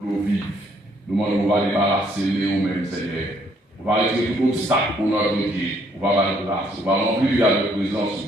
nous vivre. Nous va débarrasser nous-mêmes, Seigneur. On va retirer tout obstacle pour notre Dieu. On va avoir grâce. On va remplir avec présence.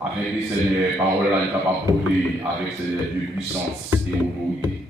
Afin que Seigneur, parole là, est capable de porter avec Seigneur de puissance et autorité.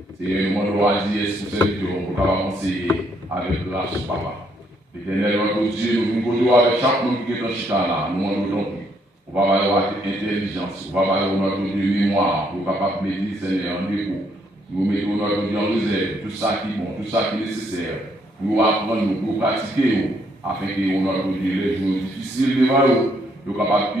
Seigneur, nous demandons à Dieu, est-ce que vous savez pour avancer avec grâce, Papa. L'éternel, notre Dieu, nous venons avec chaque monde qui est dans le chita là. Nous demandons on va avoir intelligence, on va avoir notre Dieu mémoire, pour capable de mettre Seigneur en dépôt. Nous mettons notre Dieu en réserve, tout ça qui est bon, tout ça qui est nécessaire. Pour apprendre, pour pratiquer, afin que notre Dieu, les jours difficiles devant nous, nous sommes capables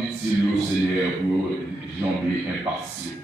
d'utiliser le Seigneur pour jamber impartial.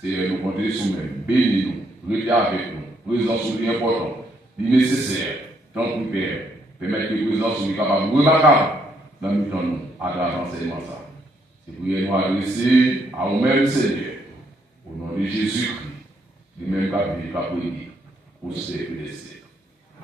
Seigneur, nous comptons sur nous-mêmes. Bénis-nous, restez avec nous. Présence est importante, nécessaire, tant pour Père. Permettre que la présence soit capable de remarquable dans nous à travers l'enseignement. C'est pour nous adresser à nous-mêmes, Seigneur, au nom de Jésus-Christ, du même capri, au siècle des siècles.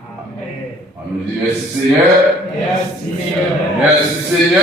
Amen. On nous dit merci Seigneur. Merci Seigneur. Merci Seigneur.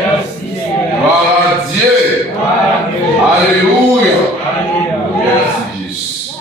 Merci Seigneur. Gloire à Dieu. Alléluia. Alléluia. Merci Jésus.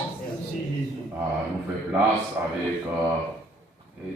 Nous faisons place avec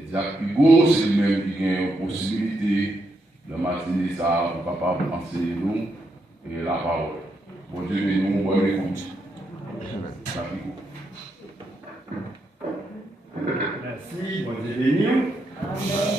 Jacques Hugo, c'est lui-même qui a une possibilité de matinée ça pour capable enseigner nous et la parole. Bon Dieu, nous bonne écoute. Jacques Hugo. Merci, bon Dieu béni nous. Amen.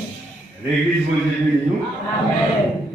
L'église, bon Dieu béni nous. Amen.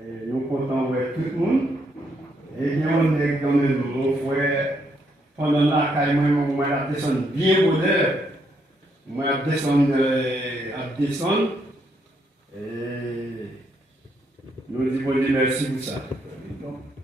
Et nous comptons avec tout le monde. Et bien, on est dans le nouveau frère. Pendant la caille, moi, la descendre bien bonheur. Moi, je descendre. Et nous disons bon Dieu merci pour ça.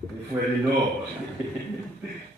Il faut aller nord.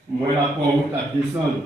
Moi, la porte à descendre.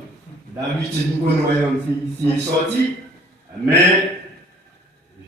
D'habitude, nous voyons ici sorti, mais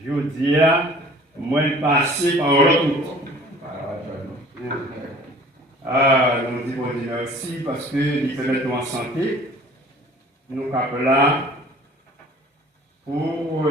je dis, moi, passé par l'autre. Nous disons merci parce que nous permettons en santé. Nous sommes là pour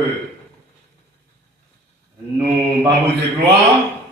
nous babou de gloire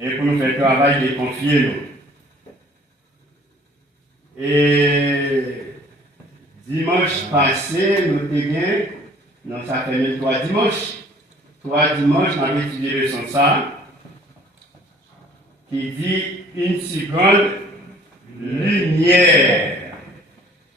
et pour nous faire travail et confier nous. Et dimanche passé, nous avons ça fait 3 dimanches. 3 dimanches, nous avons étudié le son ça, qui dit une si grande lumière.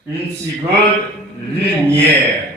Une si grande lumière.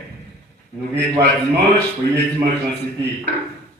Nous avons 3 dimanches. Premier dimanche, c'était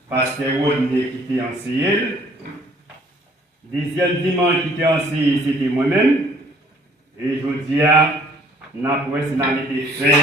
Pasteur Rodney qui était enseigné. Deuxième dimanche qui était enseigné, c'était moi-même. Et je dis à n'a été fait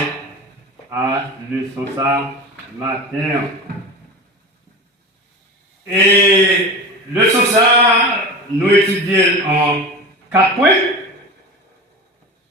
à leçon ça matin. Et leçon ça, nous étudions en 4 points.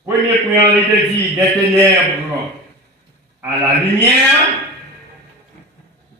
Premier point, on était dit des ténèbres à la lumière.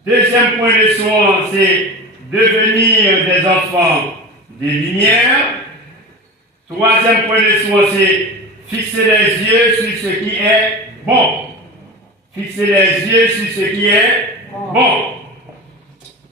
Deuxième point de leçon, c'est devenir des enfants de lumière. Troisième point de leçon, c'est fixer les yeux sur ce qui est bon. Fixer les yeux sur ce qui est bon.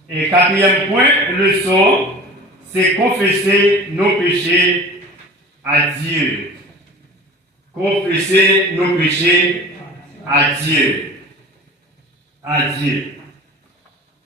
Et quatrième point, leçon, c'est confesser nos péchés à Dieu. Confesser nos péchés à Dieu. À Dieu.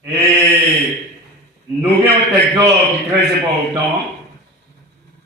Et nous avons un texte d'or qui est très important.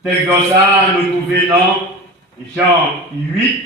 Texte d'or ça, nous trouvons dans Jean 8,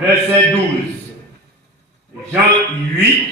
verset 12. Jean 8,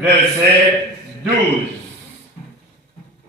verset 12.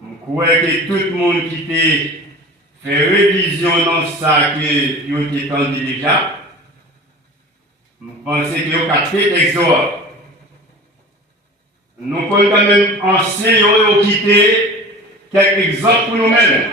Je crois que tout le monde qui fait révision dans ça que vous avez entendu déjà, je pense que vous avez fait l'exode. Nous pouvons quand même enseigner ou quitter quelques exemples pour nous-mêmes.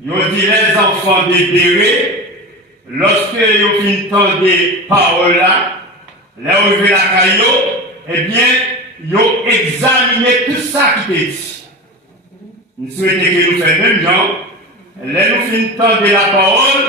Vous dit les enfants de Béré, lorsque vous entendez paroles là, là où vous la caillou, eh bien, vous examinez tout ça qui est dit. Nous souhaitons que nous fassions même genre, là nous entendez la parole,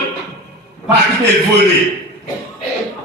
pas quitter voler.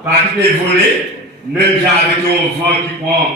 Pas quitter voler, même genre avec un vent qui prend,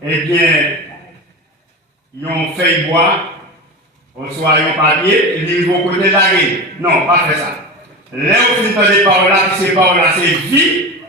eh bien, ils ont fait bois, on soit un papier, ils vont côté de la rue. Non, pas faire ça. Là où vous entendez paroles là, ces paroles là, c'est vie.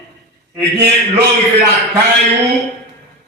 eh bien, l'homme de la caillou,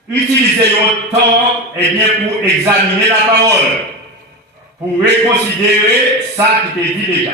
utilisez un temps, eh bien, pour examiner la parole, pour reconsidérer ça qui t'est dit déjà.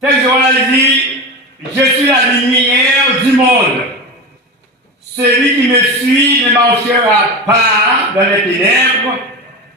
Texte dit, je suis la lumière du monde. Celui qui me suit ne marchera pas dans les ténèbres,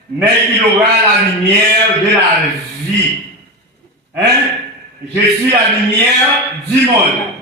mais il aura la lumière de la vie. Hein? Je suis la lumière du monde.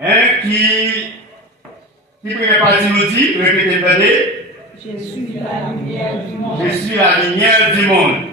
Hein? Qui première partie nous dit, répétez, attendez. Je suis la lumière du monde. Je suis la lumière du monde.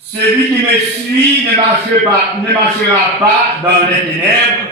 Celui qui me suit ne marchera pas dans les ténèbres,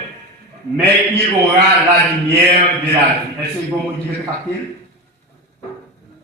mais il aura la lumière de la vie. Est-ce que vous me dites capter?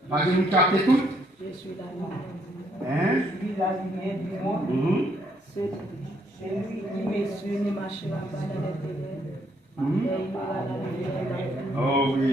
Parce que vous captez tout? Je suis la lumière. Hein? Je suis la lumière du monde. Celui qui me suit ne marchera pas dans les ténèbres, mais il aura la lumière de la vie. Oh oui,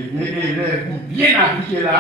bien appliqué là,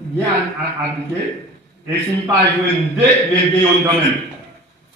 bien appliqué. Et ce n'est pas joué une deux, mais bien quand même.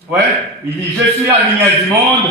Ouais, il dit, je suis la lumière du monde.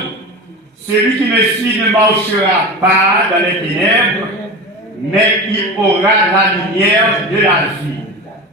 Celui qui me suit ne marchera pas dans les ténèbres, mais il aura la lumière de la vie.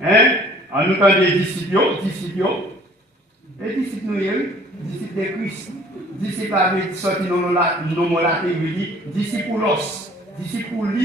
Hein? En nous temps des disciples, les disciples nous, disciples de Christ. Disciples avec sorti dans la latin, il dit discipoulos, discipoulos,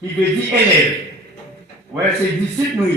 qui veut dire élève. Ouais, c'est disciples nous.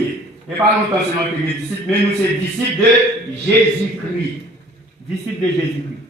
Et pas longtemps seulement que les disciples, mais nous c'est disciples de Jésus-Christ. Disciples de Jésus-Christ.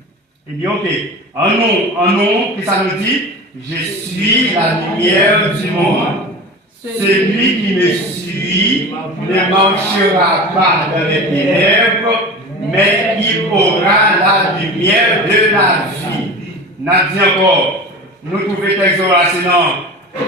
Et bien, ok, en nom, qu'est-ce que ça nous dit? Je suis la lumière du monde. Celui qui me suit ne marchera pas dans les ténèbres, mais il aura la lumière de la vie. N'a dit encore, nous trouvons texte dans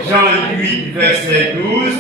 Jean 8, verset 12,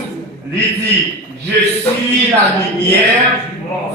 il dit, je suis la lumière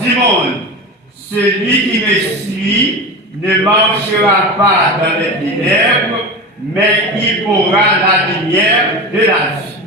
du monde. Celui qui me suit ne marchera pas dans les ténèbres, mais il aura la lumière de la vie.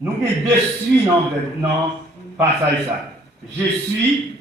Nous avons deux suis dans le passage ça. Je suis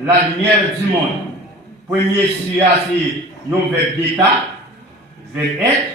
la lumière du monde. Premier suis, c'est un verbe d'état, verbe être.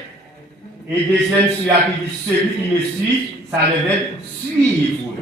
Et deuxième suis, qui dit celui qui me suit, ça le verbe suivre.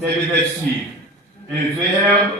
C'est le verbe suivre. Un verbe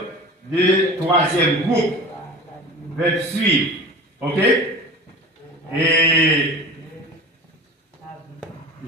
de troisième groupe. Verbe suivre. Ok? Et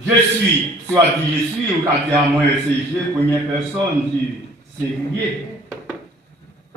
je suis, soit dit je suis, ou quand dire à moi c'est je, première personne du singulier.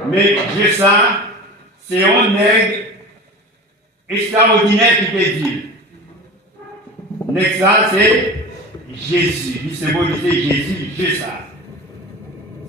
Mais je ça, c'est un nègre extraordinaire qui te dit. Nègre ça, c'est Jésus. Il symbolise Jésus, je ça.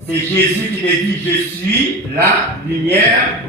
C'est Jésus qui te dit je suis la lumière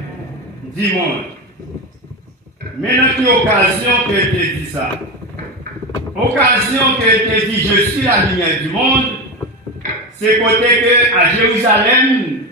du monde. Maintenant, quelle occasion que te dit ça? Occasion que te dit je suis la lumière du monde, c'est côté que à Jérusalem,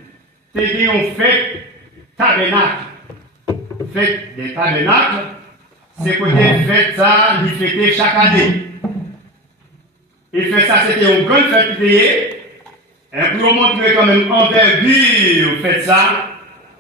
te dit on fait tabernacle. Fête des tabernacles, c'est côté fête ça, il fêtait chaque année. Et fait ça, c'était une grande fête payée. Et pour montrer quand même envergure, faites ça,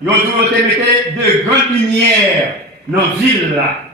ils ont toujours mis de grandes lumières dans la ville là.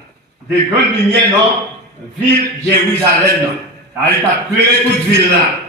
De grandes lumières dans la ville Jérusalem. Alors, il a créé toute ville là.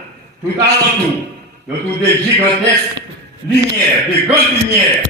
Tout alentour. Ils ont trouvé de gigantesques lumières, de grandes lumières.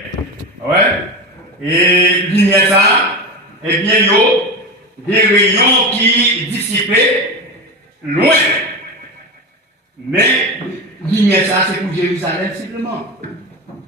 Ouais. Et lumière ça, eh bien, il y a des rayons qui dissipaient loin. Mais, lumière ça, c'est pour Jérusalem simplement.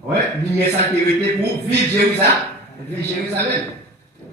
Ouais, lumière ça qui était pour ville Jérusalem.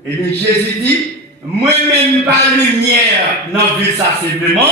Et bien, Jésus dit, moi-même pas lumière dans la ville ça simplement,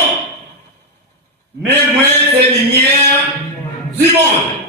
mais moi c'est lumière du monde.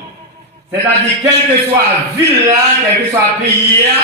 C'est-à-dire, quelle que soit la ville là, quel que soit le pays là,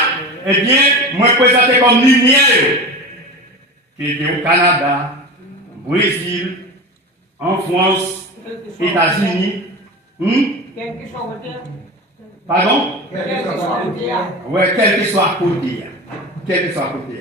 eh bien, moi présenté comme lumière, qui était au Canada, au Brésil, en France, États-Unis. Quel que soit le terre. Pardon? Quel que soit le terre. Oui, quel que soit le côté. Quel que soit le côté.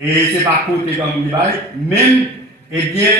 Et ce n'est pas côté comme vous dites, même, eh bien,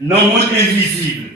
dans le monde invisible.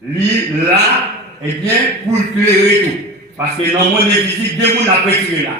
Lui, là, eh bien, pour éclairer tout. Parce que dans le monde invisible, deux mondes après tiré là.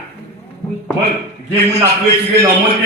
Il y a des gens qui retiré dans le monde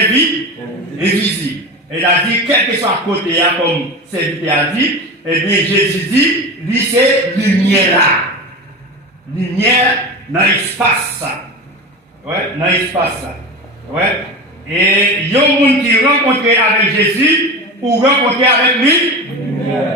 invisible. Il a dit, quel que soit côté, comme serviteur a dit, eh bien, Jésus dit, lui, c'est lumière là. Lumière dans l'espace. Ouais, dans l'espace. Ouais. Et il y a des gens qui rencontrent avec Jésus ou rencontrent avec lui.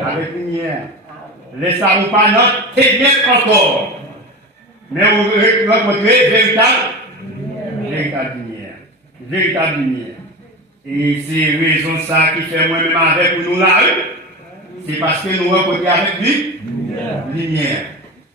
Avec lumière. Laissez-vous pas notre ténèbres encore. Mais vous rencontrez véritable lumière. Véritable lumière. Et c'est raison ça qui fait moi-même avec nous là. C'est parce que nous rencontrons avec lui lumière.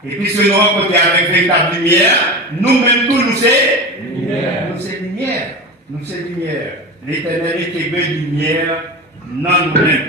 Et puisque nous rencontrons avec véritable lumière, nous-mêmes tous nous c'est lumière. Nous c'est lumière. Nous c'est lumière. L'Éternel est de lumière dans nous-mêmes.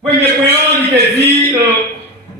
Premier point, il te dit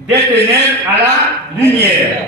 des ténèbres à la lumière.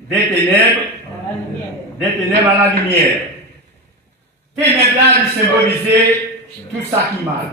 Des ténèbres à la lumière. Ténèbres là, il symbolisait tout ça qui mal.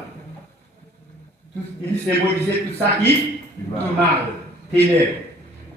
Il symbolisait tout ça qui mal. Ténèbres.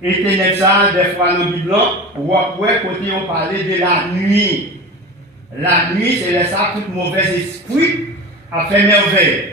Et ténèbres ça, des fois dans le Bible, côté on parlait de la nuit. La nuit, c'est ça, tout mauvais esprit a fait merveille.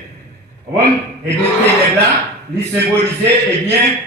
Et les ténèbres là, il symbolisait, eh bien,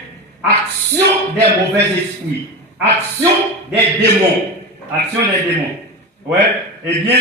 action des mauvais esprits. Action des démons. Action des démons. Ouais. Eh bien,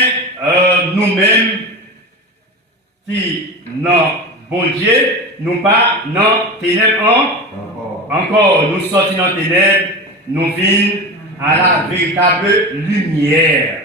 nous-mêmes, qui, non, bon Dieu, nous pas, non, ténèbres encore. Nous sortons dans ténèbres, nous venons à la véritable lumière.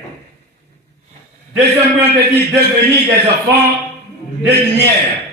Deuxième point, on dit, devenir des enfants de lumière.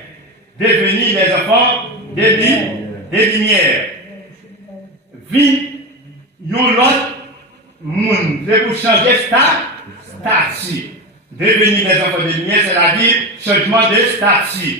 Devenir des enfants de lumière. Vivre, yon l'autre monde. C'est pour changer statut. Devenir des enfants de lumière, c'est-à-dire changement de statut.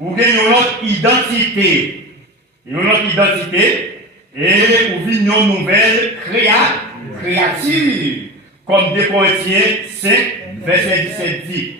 Vous gagnez une autre identité. Une autre identité. Et vous vivez une nouvelle créature. Comme 2 Corinthiens 5, verset 17 dit.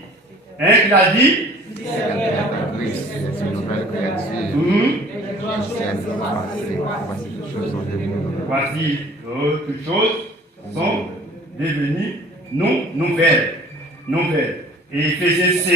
Hein, il a dit? C'est une nouvelle créature. Voici, toutes choses sont devenues nouvelles. Et Éphésiens 5,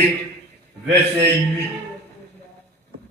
verset 8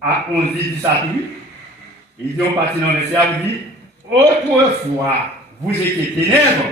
à 11 dit ça tout. Il dit, on partit dans le verset, vous dit, autrefois, vous étiez ténèbres,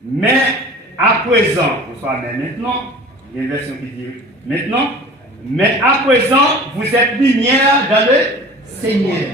mais à présent, vous savez maintenant, il y a une version qui dit maintenant, mais à présent, vous êtes lumière dans le Seigneur.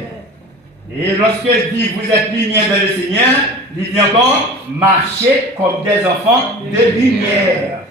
Et lorsqu'il dit vous êtes lumière dans le Seigneur, il dit encore marchez comme des enfants de lumière.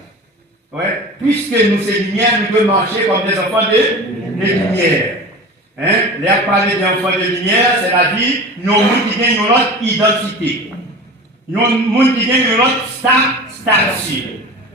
Ouais. Puisque nous sommes lumière, nous devons marcher comme des enfants de lumière. Hein? Là, parler d'enfants de lumière, c'est-à-dire nous avons qui gagnent notre identité. Nous avons qui gagnent notre statut.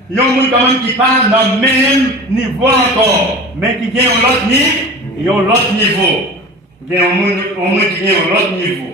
Il y a des gens qui parlent dans le même niveau encore, mais qui gagnent l'autre niveau. Il y a des gens qui gagnent l'autre niveau.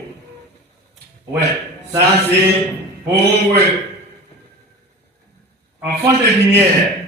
Ouais, ça c'est pour enfants de lumière.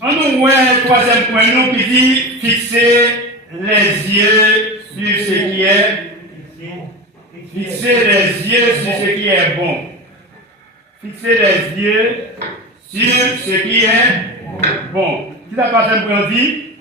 On nous voit le troisième point nous qui dit fixer les yeux sur ce qui est. Fixer les yeux sur ce qui est bon. Fixer les yeux sur ce qui est bon. Qui la troisième point dit?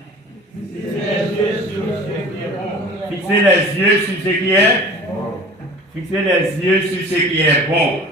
Fixer les yeux sur ce qui est bon. Fixer les yeux sur ce qui est bon.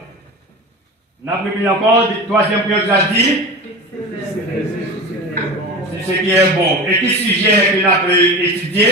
On a pris encore le troisième point que j'ai dit. Sur ce qui est bon. Et qui suggère que l'on peut étudier?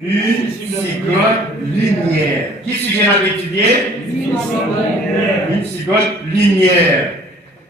Une si grande lumière. Qui suggère qu'on peut étudier? Une si grande lumière.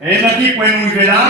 Et dans qui point nous est là?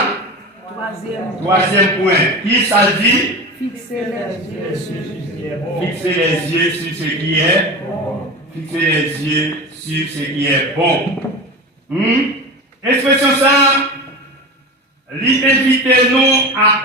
Troisième point. Qui ça dit? Fixer les yeux sur ce qui est bon. Fixer les yeux sur ce qui est bon. Fixer les yeux sur ce qui est bon. Expression ça, invitez-nous à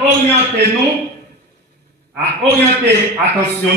orienter attention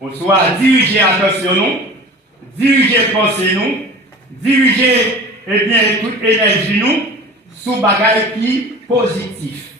nous, soit à diriger attention nous, diriger pensée nous, diriger toute énergie nous, sous bagaille qui positif.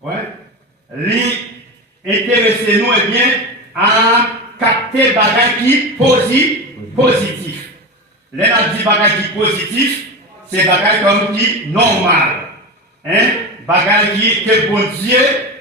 Ouais. Intéressez-nous à capter bagage qui positif. Là, on dit bagage qui positif, c'est bagage comme qui normal. Hein? Bagage qui que bon Dieu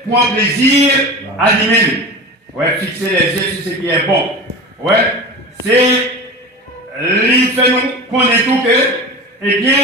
prend plaisir à lui-même. Ouais, fixer les yeux sur ce qui est bon. Ouais, c'est lui fait nous connaître tout que, eh bien,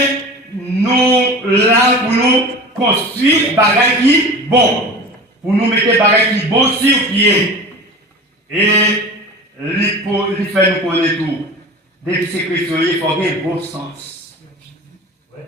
nous là pour nous construire bagage qui bon. Pour nous mettre bagage qui bon sur pied. Et lui fait nous connaître tout. Depuis ces chrétiens, il faut avoir un bon sens. Il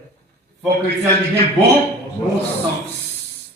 faut que chrétien ait un bon sens.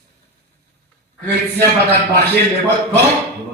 Chrétien ne va pas marcher n'importe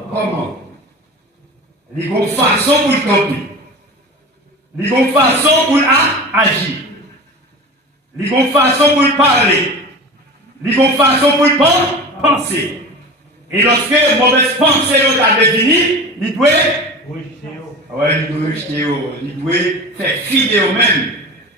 comment. Il y a une façon pour le camper. Il y a une façon pour agir. Il y a une façon pour parler. Il y a une façon pour penser. Et lorsque une mauvaise pensée est devenue, il doit rejeter, il doit faire filer eux-mêmes.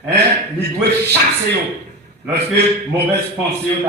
Hein? Il doit chasser eux. Lorsque mauvaise pensée est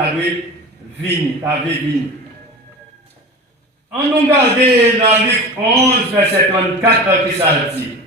venue. On nous regarde dans Luc 11, verset 34, qui ça dit.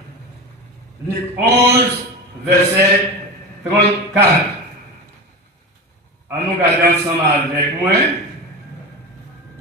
Luc 11, verset 34. On nous regarde ensemble avec moi.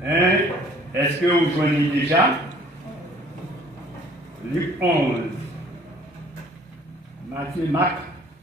Hein? Est-ce que vous joignez déjà? Luc 11. Matthieu, Marc,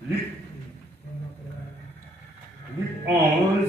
Luc. Luc 11.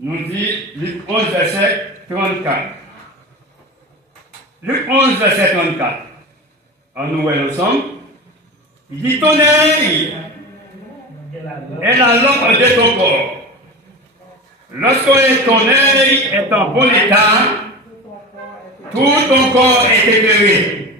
Nous dit Luc 11, verset 34. Luc 11, verset 34. En nous voyons ensemble. Il dit ton œil est la lampe de ton corps. Lorsque ton œil est en bon état, tout ton corps est éclairé.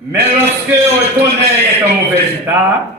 Mais lorsque ton œil est en mauvais état,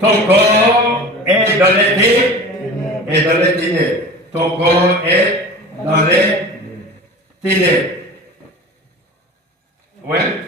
ton corps est dans les ténèbres. Ton corps est dans les ténèbres. Ouais.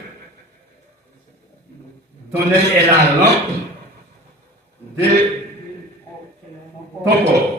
Ton œil est la lampe de ton corps.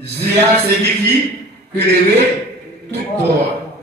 Zia, c'est lui qui crée tout corps.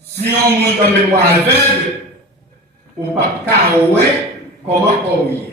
Si on monte comme une voie aveugle, on ne peut pas comment courir.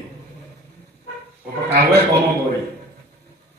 On ne peut pas comment courir.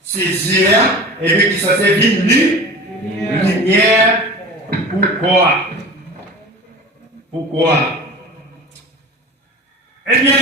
C'est Zia, et bien qui s'en sert lumière. Pourquoi? Pourquoi? Eh bien,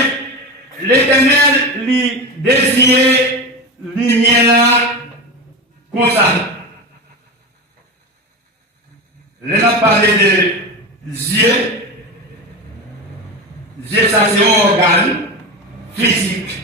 l'Éternel lui désignait lumière là comme ça. Là, on a parlé de yeux. Yeux, ça c'est un organe physique.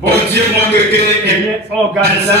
Bon Dieu montre que, eh bien, organe ça,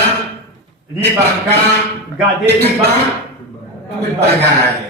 il ne va pas garder tout le bagage.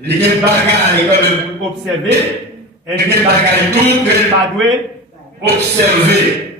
Il y a des bagages comme observer, et il y a des bagages tout que le pas observer.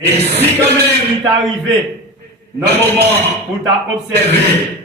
Et si quand même il est arrivé, dans le moment où tu as observé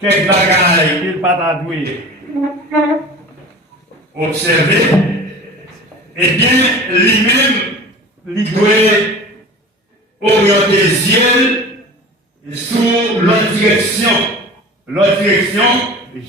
quelques bagages qu'il pas doué observer, eh bien, lui-même, il doit orienter les yeux sous l'autre direction. L'autre direction,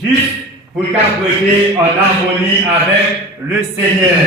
juste pour qu'après en harmonie avec le Seigneur.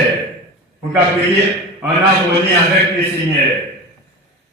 Pour qu'après en harmonie avec le Seigneur.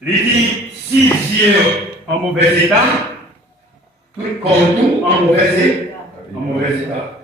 Il dit, si Dieu en mauvais état, tout comme tout en mauvais état.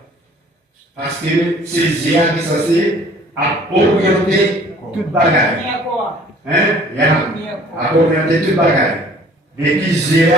Parce que c'est Dieu qui est censé orienter toute bagage. À orienter toute bagage. Et puis Dieu,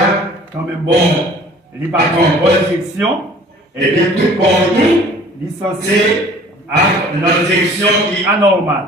quand même bon, il n'est pas en bonne direction. Et bien tout comme tout, il est censé avoir une direction qui est anormale.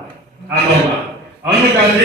On nous regarde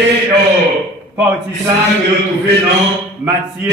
partie ça que nous trouvons dans Matthieu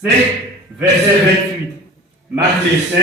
5, verset 28. Matthieu 5,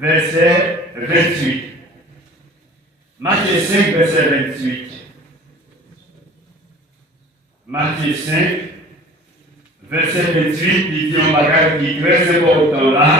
verset 28. Matthieu 5, verset 28. Matthieu 5, verset 28, il dit un bagage qui est très important là.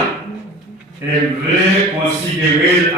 Et voulait considérer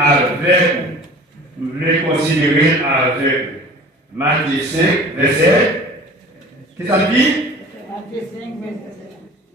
avec Matthieu 5, verset. Qu'est-ce que ça dit?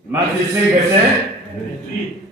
Matthieu 5, verset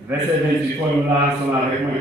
28. Faut nous là ensemble avec moi.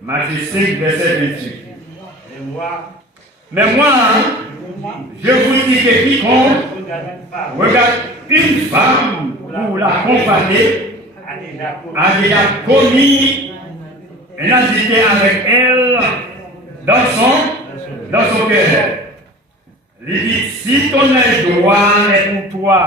Matthieu 5, verset 28. Mais moi, je vous dis que quiconque regarde une femme pour la comparer, a déjà commis une adultère avec elle dans son cœur. Il dit, si ton œil droit est pour toi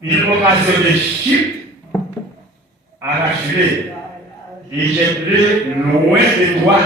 une occasion de chute, arrache-le et jette-le loin de toi,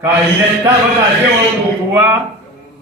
car il est avantageux pour toi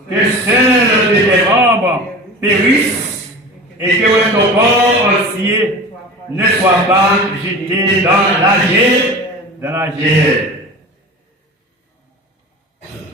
que seul de tes membres périssent et que ton corps entier ne soit pas jeté dans la guerre.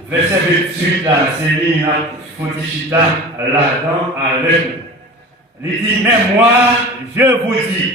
Verset 28, là, c'est l'île, Fontichita, là-dedans, avec nous. Il dit, mais moi, je vous dis,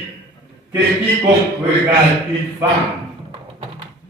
que quiconque regarde une femme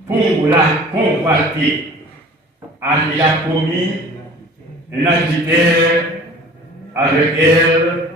pour la convoiter a déjà commis un adultère avec elle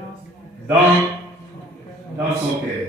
dans son cœur.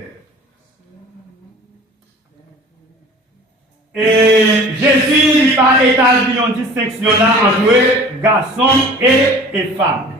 Et Jésus n'a pas établi une distinction là entre garçons et femmes.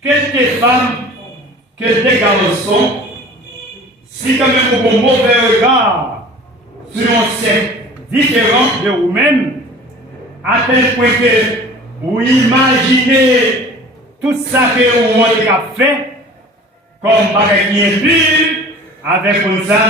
Que des femmes, que des garçons, si quand même vous avez un mauvais regard sur un sexe différent de vous-même, à tel point que vous imaginez tout ça que vous avez fait, comme par exemple avec un ça,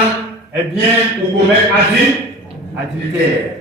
eh bien, vous commettez adultère.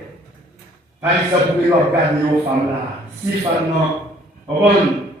Par exemple, vous pouvez regarder aux femmes là, si les femmes non,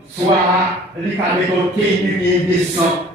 soit les caméras qui descendent.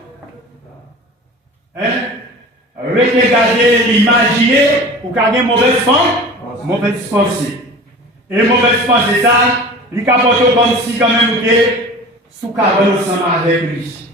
Regardez, l'imaginer, ou garder mauvaise pensée. Et mauvaise pensée, ça, il capote comme si quand même vous êtes sous cabane ensemble avec lui.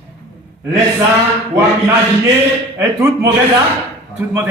Laissez ça, ou imaginer, et toute mauvaise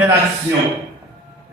action.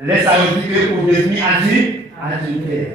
Laissez ça vous dire que vous devenez adultère.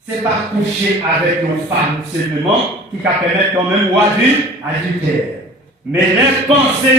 Ce n'est pas coucher avec une femme simplement qui va permettre quand même ou adultère. Mais les pensées,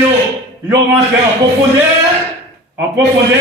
ils ont rentré en profondeur,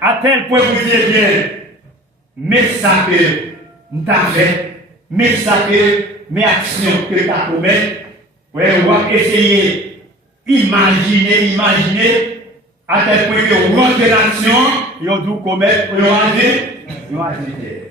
à tel point que vous dites bien, mais ça que nous avons fait, mais ça que mes actions que tu as commises, on va essayer d'imaginer, à tel point que vous rentrez dans l'action, ils ont dû commettre, ils ont adultère.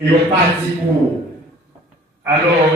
Et on partit pour. Alors,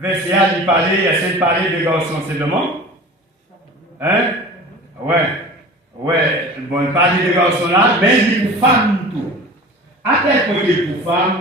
verset A, il essaie de parler de garçons seulement. Hein? Ouais. Bon, il parle de garçons là, mais il dit pour femmes tout. À tel point que pour femmes,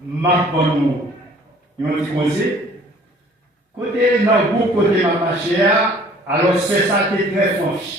ma bonne ils ont dit côté, non, vous, côté ma chère, alors c'est ça qui est très franche.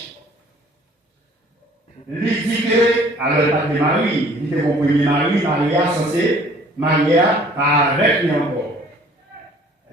Il dit que, alors pas de mari, il dit que mon premier mari, Maria, censé marier avec lui encore.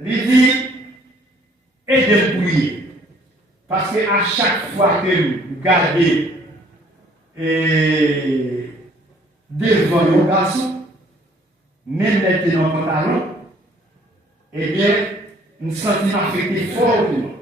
Il dit, et de prier. Parce que à chaque fois que vous gardez devant nos garçons, même les dans le pantalon, eh bien, nous sentons affecté fortement.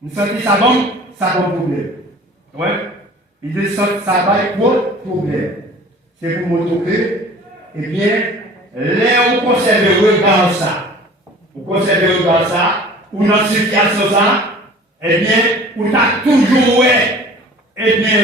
Nous sentons ça bon problème. Ouais. Il dit ça va être gros problème. C'est pour montrer que, eh bien, là où vous conservez le regard ça, ou dans cette situation ça, eh bien, vous avez toujours, eh bien,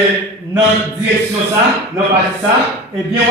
dans la direction ça, dans la partie ça, eh bien,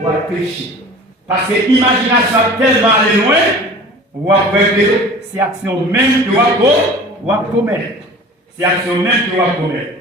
on va pécher. Parce que l'imagination est tellement allée loin, on va faire ces actions même que on va commettre. Ces actions même que on va commettre.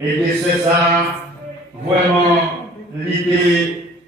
Et bien, c'est ça, vraiment, l'idée,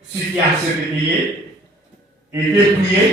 situation que tu es, et dépouiller,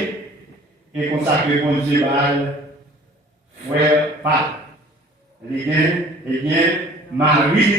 et consacrer mon Dieu, frère, pas. L'idée, eh bien, Marie,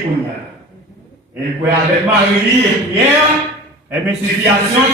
et puis avec Marie et Pierre, et mes situations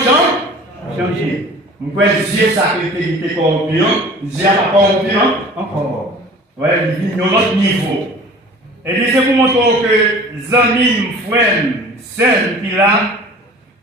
ont changé. Vous pouvez dire ça que tu es corrompu, Dieu n'a pas corrompu encore. Ouais, il vit à notre niveau. Et c'est pour montrer que les amis, frères, sœurs qui là,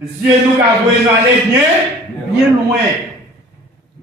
Dieu nous a voulu aller bien loin.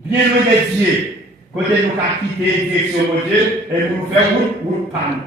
Bien loin de Dieu. Côté nous a quitté direction de Dieu et nous faire route par nous.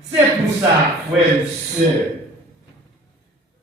C'est pour ça, frères et sœurs,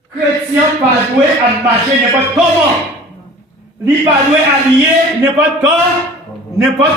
chrétien pas doué à marcher n'importe comment. Il pas doué à habiller n'importe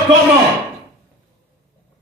comment.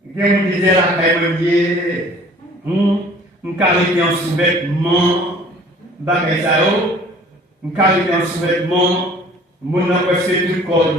Je me disais la caille, je me en sous-vêtement, je me en sous-vêtement, mon nom est tout le corps,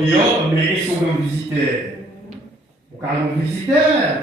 mais ils sont un visiteur. Vous avez un visiteur,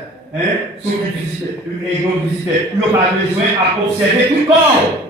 sont un visiteur, ils n'ont pas besoin d'observer tout le corps.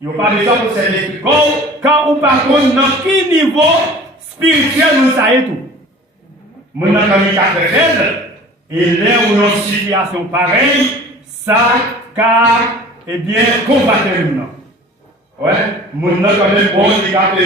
Ils n'ont pas besoin d'observer tout le corps, quand on parle dans quel niveau spirituel nous savons tout. Mon nom est capable. Et là où une situation pareille, ça, car, eh bien, combattre nous. Ouais, mon nom quand même bon, il a quand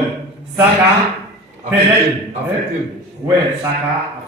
même. Ça, car, affecté. Ouais, ça, car,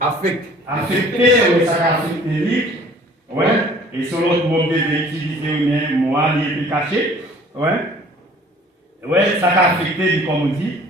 affecté, oui, ça, car, affecté. Ouais, et sur l'autre mot de l'activité, moi, il est caché. Ouais, ça, car, affecté, comme on dit.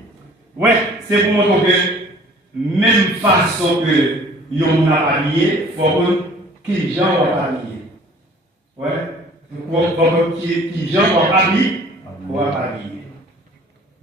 Ouais, c'est pour montrer que, même façon que l'on a habillé, il faut que les gens vont habiller. Ouais. Il faut que les gens vont habiller.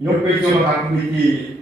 Il y a une question va mettre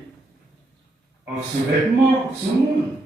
en sous-vêtement sur le monde.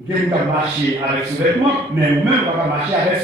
Vous pouvez marcher avec sous-vêtement, mais vous-même vous pouvez marcher avec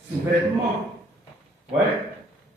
sous-vêtement. Ouais.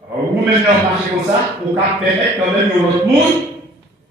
Vous-même vous marchez comme ça, pour permettre quand même à notre monde,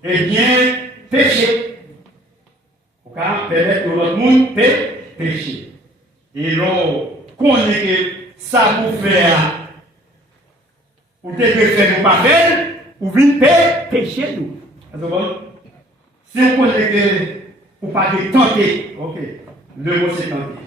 eh bien, pécher. Car permettre que notre monde pécher. Et l'on connaît que ça vous fait, ou devez faire nous pas faire, ou venir pécher nous. Si on connaît que pour pas tenter, ok, le mot c'est tenter.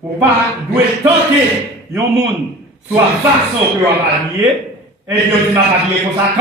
Pour pas tenter un monde, soit façon que vous habillez, et bien vous habillé comme ça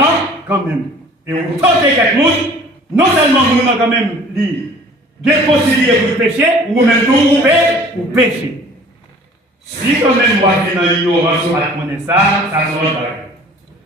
quand même. Et vous tentez quelque chose, non seulement vous avez quand même dit, bien considéré pour pécher, ou même vous pécher. Si quand même vous avez dans l'ignorance, vous connaissez ça se rend.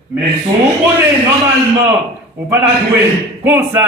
Mais si vous connaissez normalement, ou pas la jouer comme ça,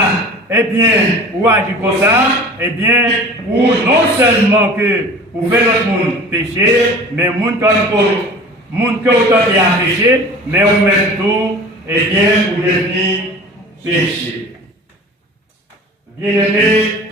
eh bien, ou agir comme ça, eh bien, ou non seulement que vous faites notre monde pécher, mais monde que vous tentez à pécher, mais vous même tout, eh bien, vous devenez pécher. Bien-aimés,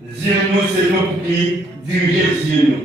Dieu-nous, c'est nous qui dirigeons Dieu-nous.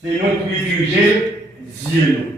C'est nous qui dirigeons Dieu-nous.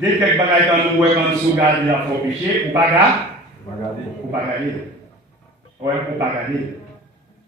Dès que quelques bagages quand nous voyons quand nous regardons la fois péché, ou pas garder. Ou pas garder. Ouais, ou pas garder.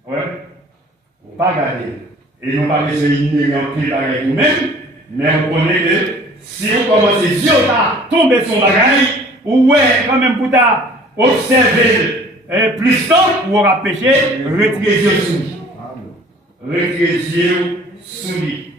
Ouais, ou pas garder. Et nous pas besoin d'ignorer en pile avec nous-mêmes, mais on connaît que si on commence Dieu à tomber son bagage, ou ouais, quand même pour observer plus temps, ou aura péché, retirer Dieu sous lui. Retirer Dieu sous lui.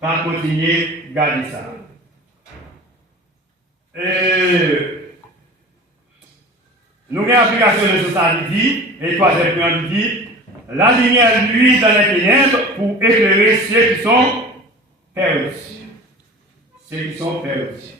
Pas continuer à garder ça. Nous avons l'application de ça dit, et troisième point dit, la lumière luit dans les ténèbres pour éclairer ceux qui sont perdus. Ceux qui sont perdus.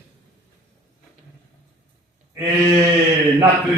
Et notre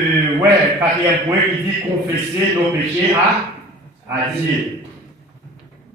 quatrième point qui dit confesser nos péchés à Dieu.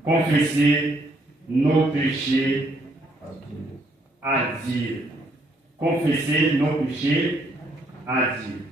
Confesser nos péchés à Dieu. Confesser nos péchés à Dieu.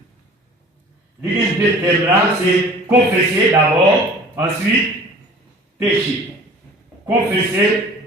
L'idée de ce thème-là, c'est confesser d'abord, ensuite pécher. Confesser,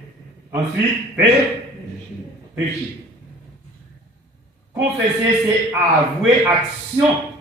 ensuite pécher. Confesser, c'est avouer action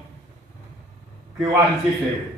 que vous avez fait.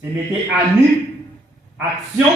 C'est mettre à nu action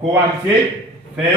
que vous avez fait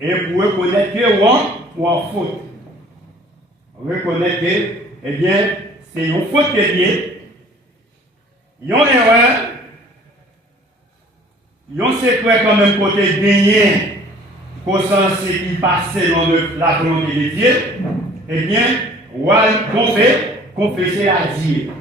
et pour reconnaître que vous en faute. Reconnaître que, eh bien, c'est une faute qui est liée. Il y a une erreur. Il y a un secret quand même côté gagné. Qu'au sens qui passe selon la volonté de Dieu, eh bien, confesser à Dieu.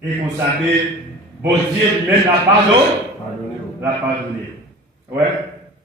Et consacrer, bon Dieu lui-même la pardonné. Ouais,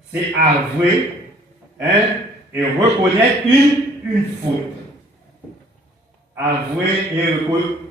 c'est avouer et reconnaître une faute. Avouer et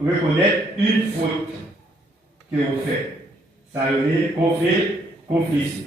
reconnaître une faute que vous faites. Ça veut dire confesser.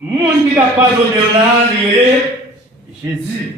Monde qui a pardonné là, c'est Jésus.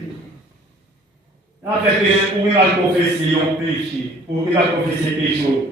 En fait, pour il va confesser un péché, pour il va confesser péché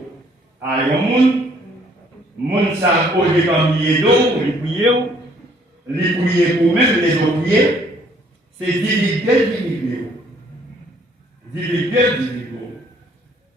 à un monde ça pose comme billet d'eau, il prier pour même les autres prier. C'est diviguer.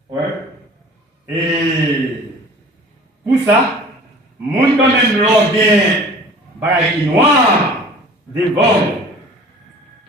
Ouais. Et pour ça, monde quand même l'ordre bagaille noir devant,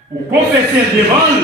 pour confesser devant,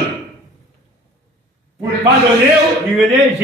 pour le pardonner, il relève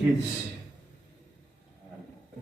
Jésus.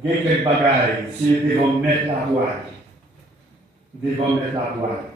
Il y a quelques bagailles, si devant mettre la voile.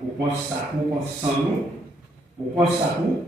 Ou prend ça, ou prend sans nous, ou prend ça, on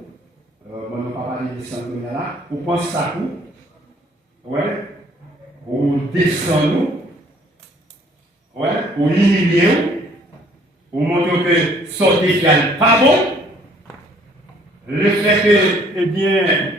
n'a pas parlé de ça là, ou prend ça, ouais, ou descend nous, ouais, ou humilier, ou montrer que sortir n'est pas bon, le fait que, eh bien,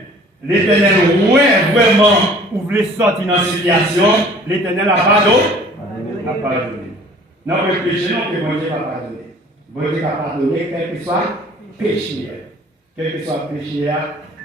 l'Éternel, ouais, vraiment, vous voulez sortir dans cette situation, l'Éternel a pardonné. Non, le péché, non, que bon Dieu va pardonner. Bon Dieu va pardonner, quel que soit péché. Quel que soit péché,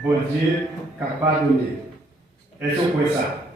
bon Dieu va pardonner. Est-ce que vous voyez ça?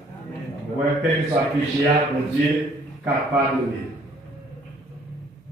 Oui, quel que soit péché, bon Dieu va pardonner.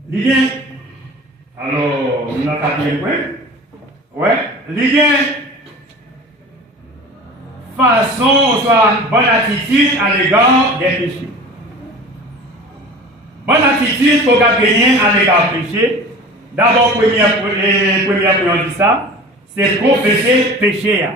L'idée, alors, on n'a pas bien point. Oui, l'idée, façon, soit bonne attitude à l'égard des péchés. Bonne attitude pour gagner à l'égard du péché. D'abord, première point, on dit ça, c'est confesser péché.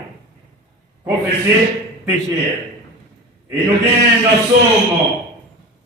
Confesser péché. Et nous venons dans Somme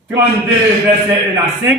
32, verset 1 à 5.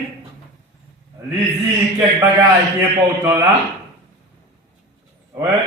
Il dit quelques bagages qui sont importants là. Ouais.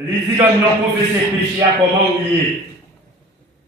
Il dit que nous confesser péché, comment oublier?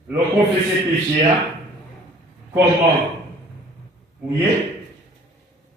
Le confesser péché, comment? Oui,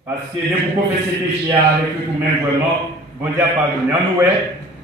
parce que dès que vous confessez péché avec vous-même vraiment, bon Dieu a pardonné. En nous,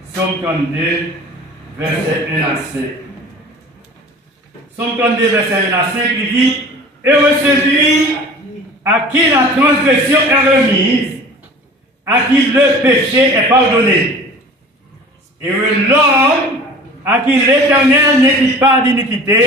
Somme 32, verset 1 à 5. Somme 32, verset 1 à 5, il dit, heureux celui à qui la transgression est remise, à qui le péché est pardonné. Heureux l'homme à qui l'Éternel n'évite pas d'iniquité,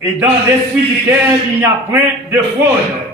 et dans l'esprit duquel il n'y a point de fraude.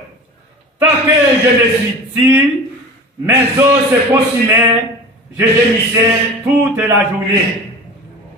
Tant que je me suis tué, mes os se consumaient, je gémissais toute la journée.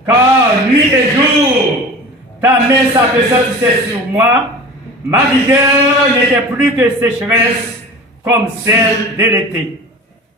Car nuit et jour, ta main s'appesantissait sur moi, ma vigueur n'était plus que sécheresse comme celle de l'été.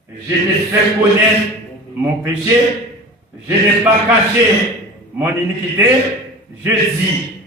Je t'ai fait connaître mon péché, je n'ai pas caché mon iniquité, je dis,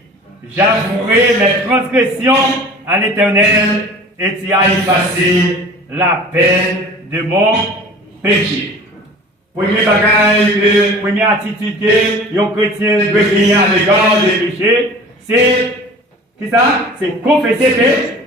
j'avouerai mes transgressions à l'Éternel, et tu as effacé la peine de mon péché. Première attitude que un chrétien doit gagner à l'égard des péchés, c'est qui ça? C'est confesser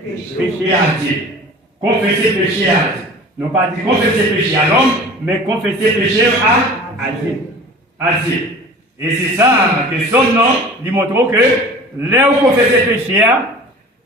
péché à Dieu. Confesser péché à Dieu. Non pas dire confesser péché à l'homme, mais confesser péché à Dieu. À Dieu. Et c'est ça que son nom lui montre que là où confesser péché,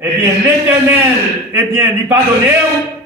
eh bien, l'Éternel, eh bien, lui pardonner,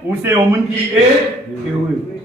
ou c'est un monde qui est heureux.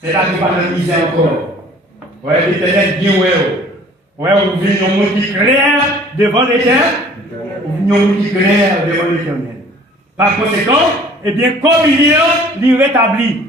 C'est là qu'il va nous misère encore. Ouais, l'Éternel dit ouais. Ouais, vous venez un monde qui clair devant l'Éternel, vous venez un monde qui clair devant l'Éternel. Par conséquent, eh bien, communion lui rétablit.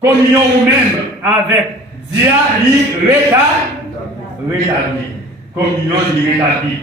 Communion vous-même avec Dieu lui rétablit. Communion lui rétablit.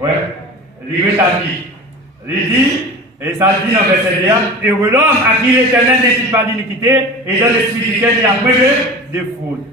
Ouais, lui rétablit. Il dit, et ça dit dans le verset 1, heureux l'homme à qui l'Éternel n'est pas d'iniquité, et dans l'esprit duquel il y a point de fraude.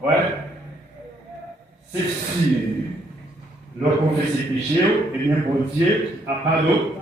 Ouais. C'est si leur confesser péché, et bien pour Dieu, à pardonner.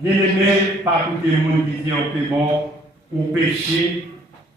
Bien aimé, pas tout le monde qui dit, ok, bon, ou péché,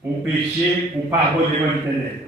ou pardon devant l'Éternel.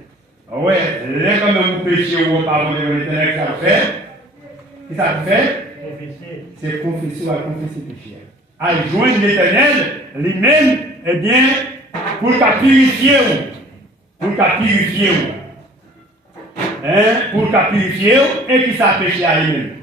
Ouais, là quand même, ou péché, ou pardon devant l'Éternel, ça fait. Et ça fait c'est confession à confesser péché. À joindre l'Éternel, lui-même, eh bien, pour qu'à purifier, pour qu'à purifier, pour qu'à purifier, et qui ça péché à lui-même.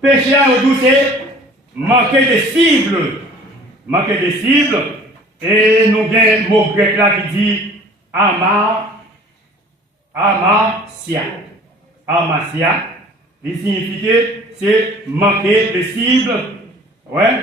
Péché à nous, c'est manquer de cible. Manquer de cible, et nous avons un mot grec là qui dit amasia. Amasia, il signifie que c'est manquer de cible, ouais,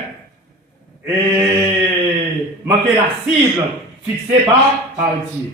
et manquer la cible fixée par Dieu.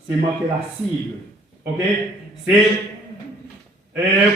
C'est manquer la cible, ok? C'est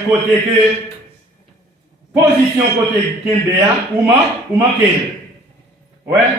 côté que, position côté Kimbea ou manquer, ouais,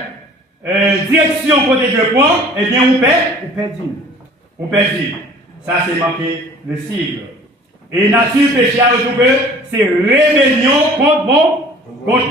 direction côté de point, eh bien, on perd. Ça, c'est manquer de cible. Et nature péché à retour que c'est rébellion contre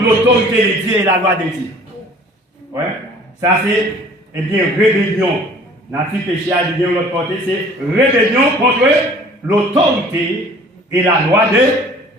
l'autorité de Dieu et la loi de Dieu. Ouais. Ça c'est, eh bien, rébellion. Nature péché à de l'autre côté, c'est rébellion contre l'autorité et la loi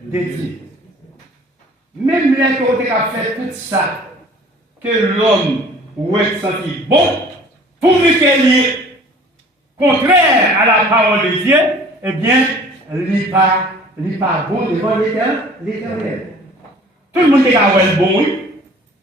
de Dieu. Même les côtés qui a fait tout ça, que l'homme ou est senti bon, pourvu qu'elle est contraire à la parole de Dieu, eh bien, il n'est pas bon devant l'Éternel. Tout le monde est bon, oui,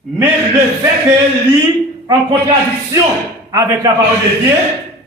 mais le fait qu'il est en contradiction avec la parole de Dieu,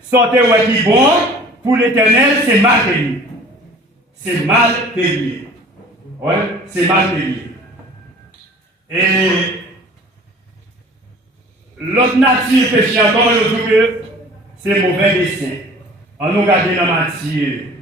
sortez où est bon, pour l'Éternel, c'est mal payé. C'est mal payé. Ouais, c'est mal payé. Et l'autre nature péché encore, que c'est mauvais dessein. On nous regarde dans Matthieu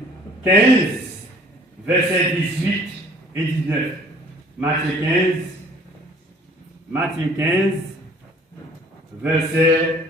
15, versets 18 et 19. Matthieu 15, versets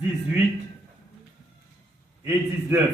18 et 19.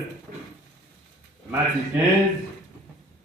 Matthieu 15,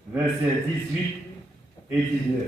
versets 18 et 19.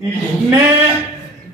Il dit, mais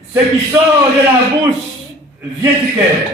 ce qui sort de la bouche vient du cœur.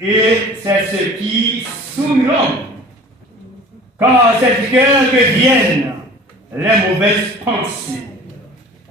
Et c'est ce qui souille l'homme. Car c'est du cœur que viennent les mauvaises pensées,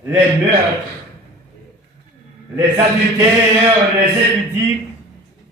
les meurtres, les adultères, les impudiques,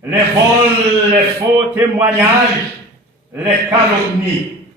les vols, les faux témoignages, les calomnies.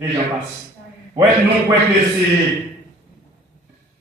Et j'en passe. Ouais, nous croyons que c'est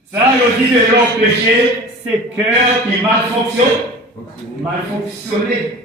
ça, on dit que l'homme péché, c'est cœur qui mal fonctionné.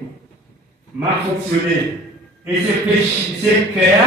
Et c'est péché, c'est cœur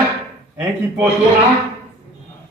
qui porte à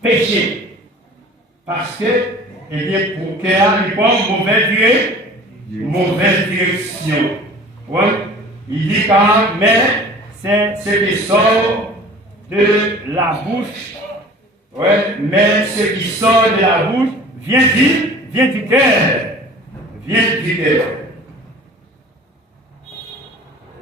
péché. Parce que, eh bien, pour cœur, il prend mauvaise direction. Ouais. Il dit quand mais c'est ce qui sort de la bouche. Ouais, mais ce qui sort de la bouche vient du cœur.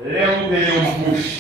Les ouvriers en bouche,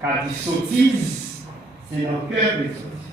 quand ils sottisent, c'est dans le cœur des sottises.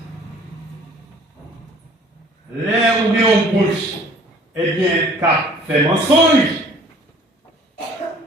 Les ouvriers en bouche, eh bien, quand fait mensonge,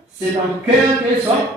c'est dans le cœur des sottises.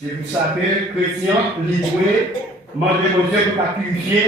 C'est pour ça que les chrétiens, livrés, demandent au Dieu pour purifier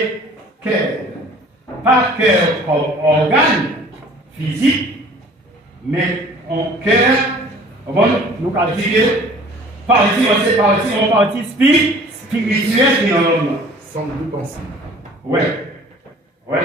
le cœur. Pas cœur comme organe physique, mais en cœur, nous avons dit que partie spirituelle qui est dans l'homme. Centre de pensée. Ouais,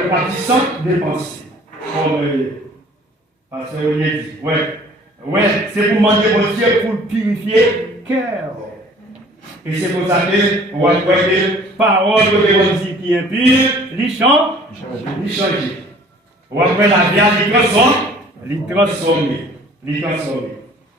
partie centre de pensée. Comme parce que vous dit. Ouais, c'est pour demander au Dieu pour purifier le cœur. Et c'est pour ça que, on va voir que parole de Dieu qui est impure, les changer. On va voir la vie, les transformer.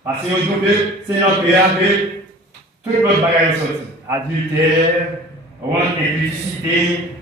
Parce que aujourd'hui, c'est notre cœur que tout notre bagage est sorti. Adultère, impudicité,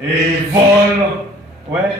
et vol,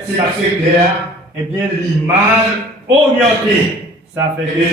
c'est parce que le cœur, eh bien, l'image orientée. Ça fait que,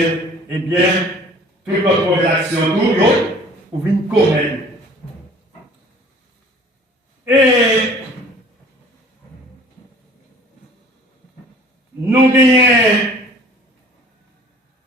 eh bien, toute notre réaction, ou vient commettre. Et nous gagnons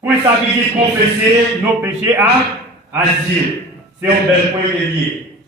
pour ça veut dire confesser nos péchés à Dieu. c'est un bel point qui est lié.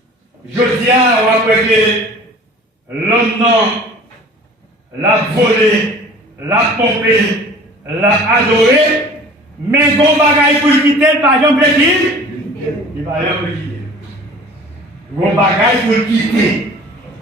Je dis à que l'homme non, l'a volé, l'a pompé, l'a adoré, mais bon bagaille pour le quitter, par exemple, il va rien le quitter. Bon bagaille pour le quitter,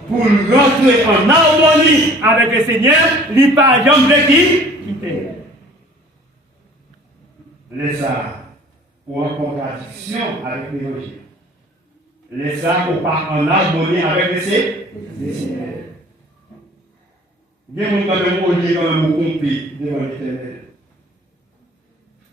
pour rentrer en harmonie avec le Seigneur, il par exemple quitter. Laisse ça ou en contradiction avec l'évangile. Laisse ça ou pas en harmonie avec le Seigneur. Il y a des gens qui ont lié quand même au compris devant l'Éternel.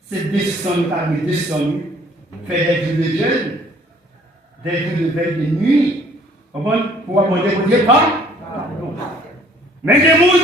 C'est descendre parmi descendre, faire des jours de jeûne, des jours de veille de nuit, pour demander pour Dieu pardon. Mais des gens,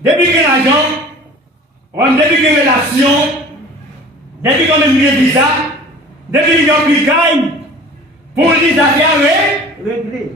depuis que l'argent, depuis que la relation, depuis qu'on a mis visa, depuis qu'on a pris gagne, pour les affaires réglées.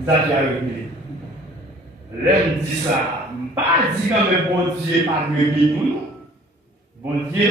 Les affaires réglées. L'homme dit ça, pas dit quand même bon Dieu pas réglé nous. Bon Dieu,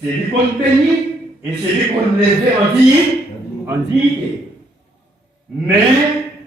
c'est lui qu'on bénit et c'est lui qu'on lève en dignité. Mais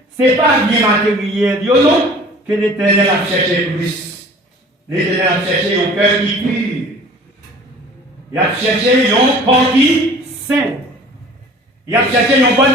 ce n'est pas bien matériel, non, que l'Éternel a cherché plus. L'Éternel a cherché un cœur qui pur. Il a cherché un corps qui saint. Il a cherché une bonne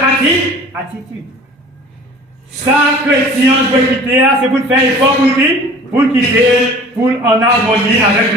attitude. Ça, chrétien, doit quitter, c'est pour faire effort pour quitter, pour en harmonie avec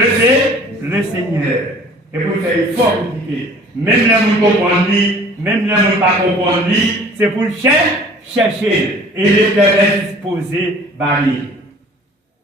le Seigneur. Et pour faire effort pour quitter. Même là, vous comprenez, même là, vous ne pas comprendre, c'est pour chercher. Et l'Éternel disposé, bali.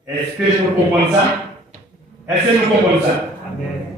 Est-ce que nous comprenons ça? Est-ce que nous comprenons ça?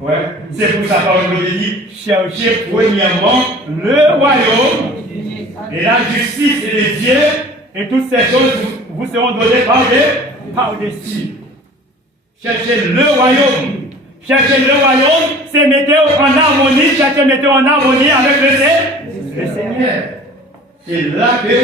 Ouais. C'est pour ça que je dis, cherchez premièrement le royaume et la justice et les dieux, et toutes ces choses vous seront données par-dessus. Cherchez le royaume. Cherchez le royaume, c'est mettre en harmonie, mettre en harmonie avec le Seigneur. C'est là que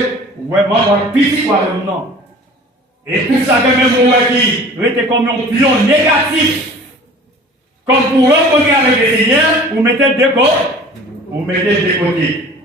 vraiment on va petit royaume, non. Et tout ça que même moi qui était comme un pion négatif. Comme pour rencontrer avec le Seigneur, vous mettez de côté.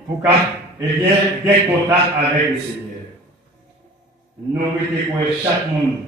Pour qu'il contact avec le Seigneur. Nous mettons chaque monde,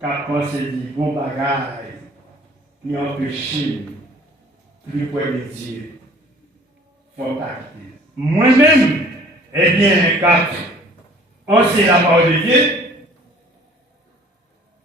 car quand c'est dit bon bagage, ni empêcher, plus près de Dieu. Moi-même, eh bien, quand on sait la parole de Dieu,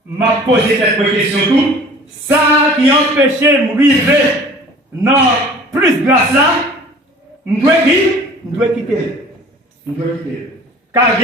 m'a posé cette question tout. Ça qui empêchait de vivre dans plus grâce là, nous devons quitter. Car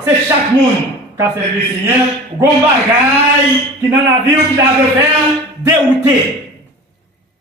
c'est chaque monde qui a fait le Seigneur, gon bagaille qui dans la vie ou qui l'a faire dérouté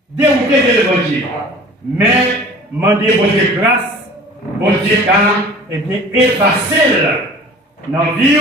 de l'évangile. Mais, demander bon Dieu grâce, bon Dieu car, et bien effacer dans la vie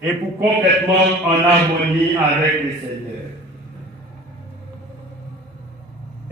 et pour complètement en harmonie avec le Seigneur.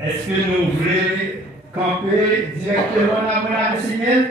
Est-ce que nous voulons camper directement avec le Seigneur?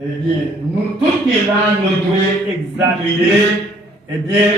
Eh bien, nous tous qui sont là, nous devons examiner, eh bien,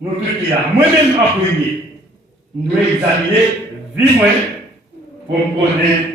nous tous qui sont là, moi-même en premier, nous devons examiner, vie-moi, pour me connaître.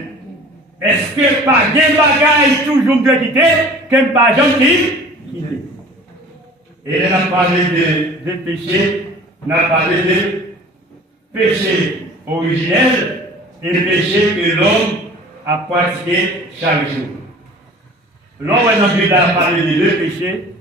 Est-ce que par des bagailles toujours de quitter, qu'un pas gentil quitter? Et on a parlé de péché, on a parlé de péché originel et le péché que l'homme a pratiqué chaque jour. L'homme dans la Bible a parlé de deux péchés.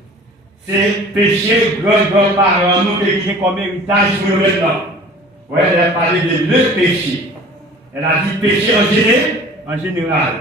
C'est péché grands-parents nous qui comme héritage pour nous maintenant. Ouais, elle a parlé de deux péchés. Elle a dit péché en général,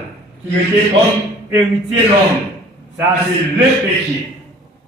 qui était comme héritier l'homme. Ça, c'est le péché.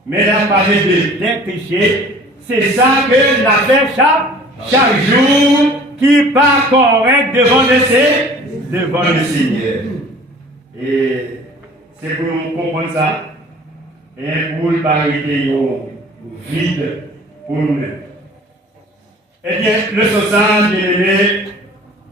Mais elle a parlé de des péchés. C'est ça que l'a fait chaque jour qui n'est pas correct devant le Seigneur. Et c'est pour nous comprendre ça et pour ne pas arrêter vide pour nous-mêmes. Eh bien, le social, bien aimé,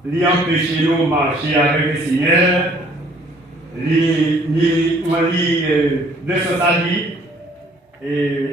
lui empêcher nous de marcher avec le Seigneur, le social,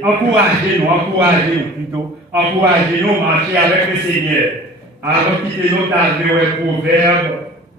encourager nous à marcher avec le Seigneur. Alors quitter nos tables de Proverbe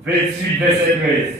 28, verset 13.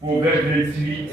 Proverbe 28,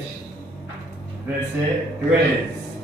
verset 13.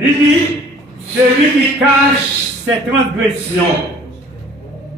Il dit, celui qui cache ses transgressions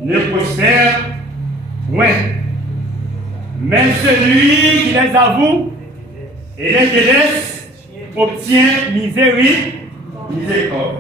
ne prospère point. Mais celui qui les avoue et les délaisse obtient miséricorde.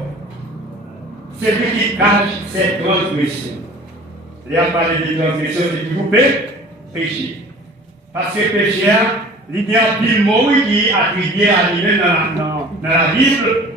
Celui qui cache ses transgressions. Il a parlé de transgression, c'est toujours péché. Parce que péché, il y a un pile mot qui est attribué à lui-même dans la Bible.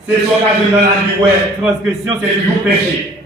C'est son cas dans la Bible, ouais, transgression, c'est toujours péché.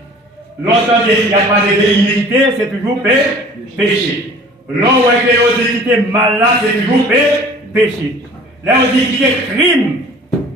L'autre, il n'y a pas de immunité, c'est toujours péché. L'autre, on dit qu'il est mal là, c'est toujours péché. Là, on dit qu'il est crime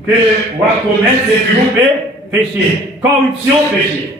que on commet, c'est toujours péché. Corruption, péché.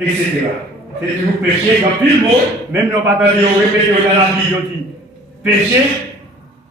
Etc. C'est toujours péché. Dans plus de mots, même si on pas entendu répéter dans la Bible, on dit péché.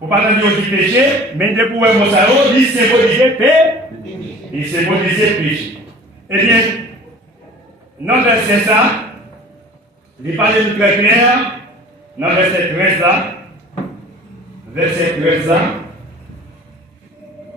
On pas entendu on dit péché, mais de pouvoir mon salaud, il symbolise il symbolise péché. Eh bien, dans le verset ça, il parle de très clair, dans le verset 13 là,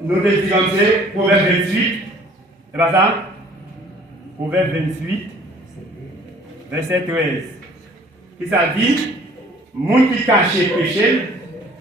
nous disons comme c'est, Proverbe 28, c'est pas ça? Proverbe 28, verset 13. Qui ça dit, monde qui cache le péché,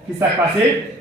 qui s'est passé,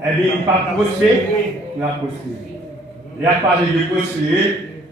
eh bien, il n'a pas prospéré, il a prospéré. Il n'y a pas de prospérer,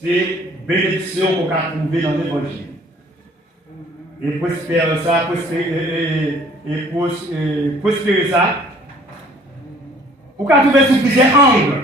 c'est bénédiction qu'on a trouvé dans l'évangile. Et prospérer ça, prospérer ça, on peut trouver sous plusieurs angles.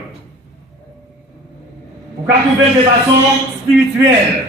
On peut trouver de façon spirituelle.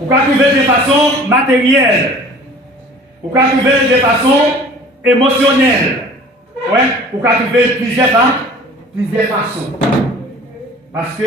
On peut trouver de façon matérielle. On peut trouver de façon émotionnelle. Ouais, on peut trouver plusieurs façons. Parce que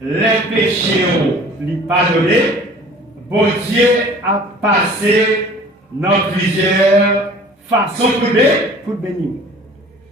les péchés, les pardonnés, bon Dieu a passé dans plusieurs façons pour bénir.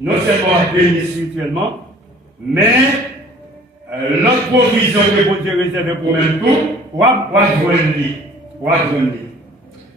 Non seulement bénir spirituellement, mais l'autre provision que bon Dieu réserve pour même tout, ou à joindre.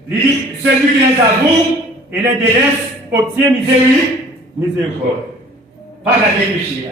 Il dit, celui qui les avoue et les délaisse obtient miséricorde. Pas la péché.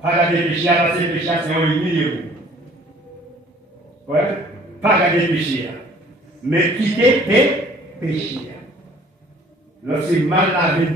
Pas garder péché, parce que le péché, c'est un milieu. Ouais? Pas garder péché. Mais quitter tes péchés. Lorsque mal lavé,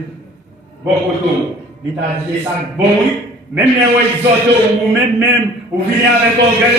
bon coton, il t'a dit ça, bon oui, même les exhortés, ou même, ou venez avec un gars,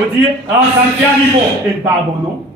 ou dit, ah, ça me fait un niveau. Et pas bon, non?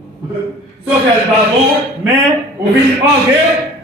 Sauf qu'elle pas bon, mais, ou venez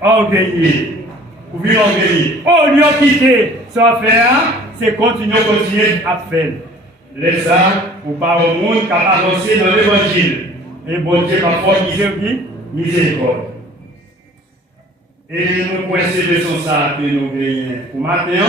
orgueillé. Ou venez orgueillé. Au lieu de quitter sans faire, c'est continuer à faire. Les ça, ou pas au monde qui a avancé dans l'évangile. Et bon Dieu, parfois, miséricorde. Et nous pouvons ces leçons ça que nous gagnons pour matin.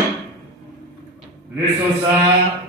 Leçons ça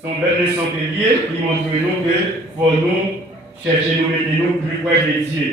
sont belles leçons liées qui montrent nous que pour nous chercher nous mettre nous plus près de Dieu.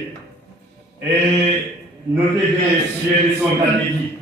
Et notez bien si les leçons qu'a dit.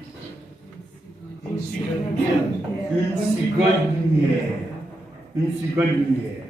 Une seconde lumière.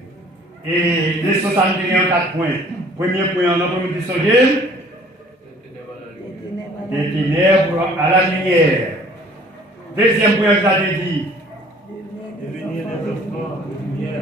Et les 61 4 points. Premier point, on a promis de songer. Des ténèbres à la lumière. Deuxième point, vous avez dit.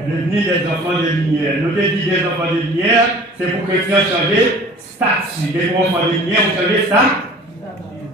Devenir des enfants de lumière. Nous avons dit des enfants de lumière, c'est pour que les chrétiens changent statut. Des enfants de lumière, vous changez ça.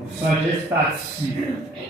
Vous changez statut.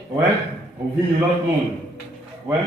Ouais. Vous venez de l'autre monde. Ouais.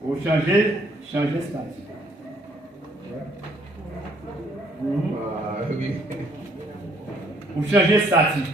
Vous changez statut. Vous changez statut.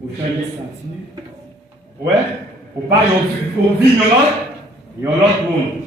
Vous changez statut. Ouais. Vous pas vous venez de l'autre monde.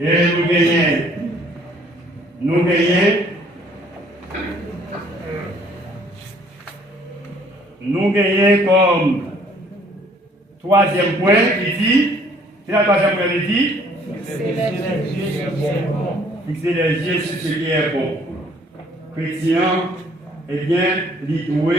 Et nous gagnons comme troisième point qui dit, c'est la troisième point qui dit, fixer les yeux sur ce qui est bon. Chrétien, eh bien, il doit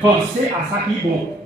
penser à ça qui est bon.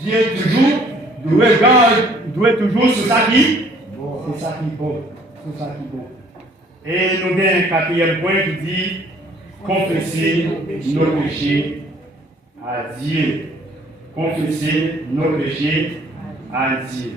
Dieu toujours, doit toujours sur ça qui C'est ça qui est bon. C'est ça qui est bon. Et nous avons un quatrième point qui dit confesser nos péchés à Dieu. Confesser nos péchés à Dieu.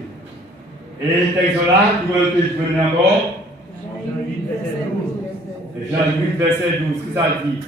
Et le texte là, qui va être venu encore, Jean 8, verset 12. Qu'est-ce que ça dit?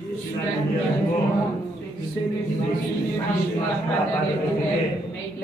Je suis la lumière du monde. Celui qui me suit ne marchera pas dans les ténèbres, mais il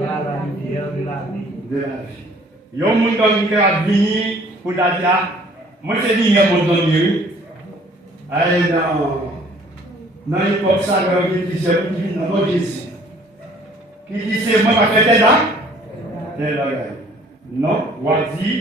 aura la lumière de la vie. De la vie. Il y a un monde qui a venu pour dire, moi c'est lui qui a mon nom. Allez, dans l'époque, ça, il dit, c'est vous qui vient dans notre Jésus. Qui dit, c'est moi qui ai fait là? Non, on dit,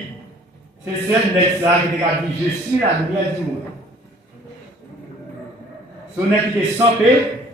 c'est celle là qui a dit, je suis la lumière du monde. Son qui était sans péché.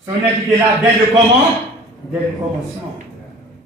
Son qui était là dès le commencement.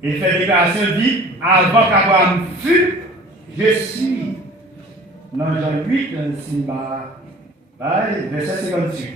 Il fait déclaration, dit, avant qu'Abraham fût, je suis. Dans Jean 8, verset 58.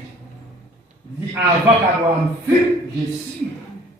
Il dit, avant qu'Abraham fût, je suis.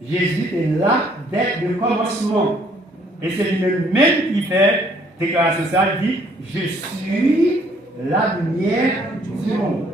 Jésus est là dès le commencement. Et c'est lui-même qui fait déclaration ça, il dit, je suis la lumière du monde.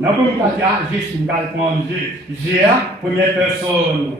Dans le cas, je suis j'ai première personne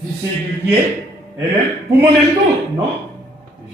du singulier, et même pour moi-même tout, non?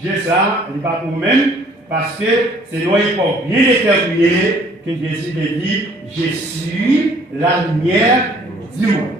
J'ai ça, il n'est pas pour moi-même, parce que c'est loin pour bien déterminer que Jésus a dit, je suis la lumière du monde.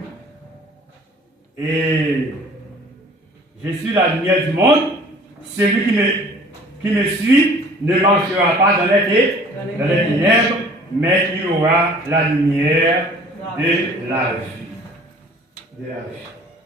Et je suis la lumière du monde, celui qui me suit ne marchera pas dans les ténèbres, mais il aura la lumière de la vie.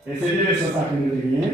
Et c'est de ça que nous devons.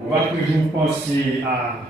On va toujours penser à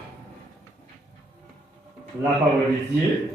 la parole de Dieu,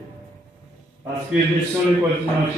parce que les sons de code dimanche,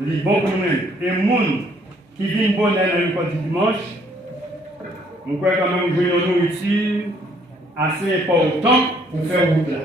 les bons pour nous. Et le monde qui vit une bonne dans le code dimanche, nous croyons quand même jouer nos nourritures assez important pour faire route là.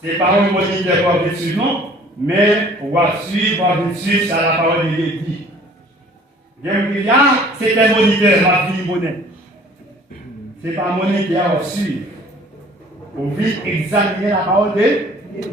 C'est pas un moniteur pour habituellement, mais on va suivre habitude à la parole de Dieu. Je me dis, c'est un moniteur, ma vie monnaie. C'est pas un moniteur à suivre. On vit examiner la parole de Dieu.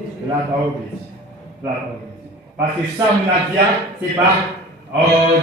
Parce que ça, mon avis, c'est pas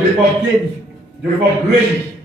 de papier, de papier.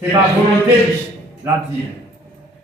C'est pas volonté, la dire.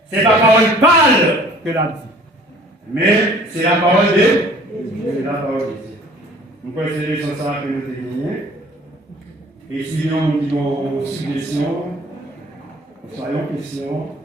C'est pas parole pâle que la dit. Mais c'est la parole de Dieu. Nous connaissons ça que nous avons gagné. Et si nous avons une suggestion, soyons questions,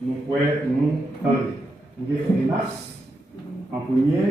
nous pouvons nous tendre. Nous avons fait Nas en premier.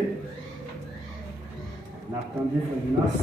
Nous avons fait Nas.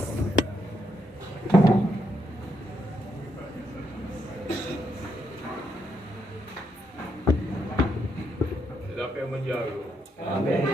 Amen.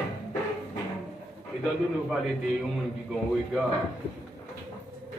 Et dans nous parler de gens qui ont un regard,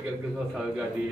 quelque chose à regarder,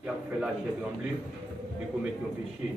qui a fait la chair trembler et commettre un péché.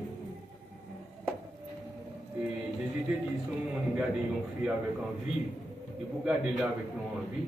Et Jésus te dit, si on regarde une fille avec envie, et pour garder là avec une envie,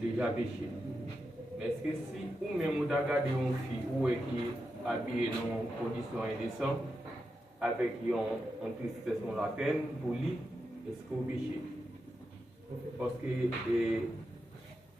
déjà péché. Mais est-ce que si ou même on a gardé une fille ou qui est habillée dans une condition indécente, avec une tristesse, on la peine, pour lui, est-ce qu'on péché? Parce que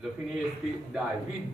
le fini, est-ce que David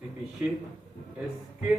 c'est péché? Est-ce que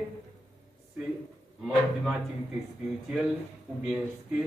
c'est manque de maturité spirituelle ou bien est-ce que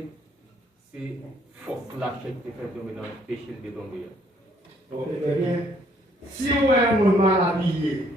c'est force lâchée qui fait tomber dans le péché de tomber? Donc, très bien. Si on est un monde mal habillé,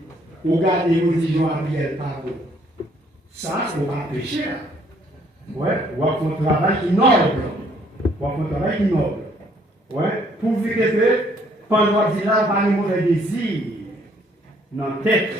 on garde les religions habillées par vous, ça, c'est pas péché. Ouais, ou un travail qui est noble. Ouais, pourvu que pendant que là, on pas de mauvais désir dans la tête.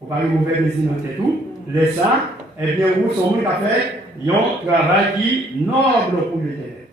On pas de mauvais désir dans la tête tout. Les ça, eh bien, vous, son monde a fait, ils ont un travail qui est noble pour l'Éternel.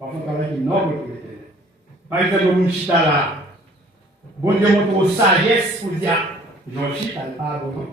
Un travail qui est noble pour l'Éternel. Par exemple, le chita là, bon Dieu montre sagesse pour dire, Jean chita n'est pas bon.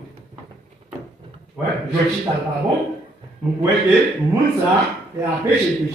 Ouais, Jean chita n'est pas bon. Vous voyez que le monde ça, et à péché,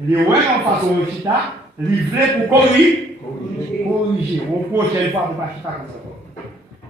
les ouais en façon de chita, livré pour corriger. Une prochaine fois, pour ne pas chita comme ça.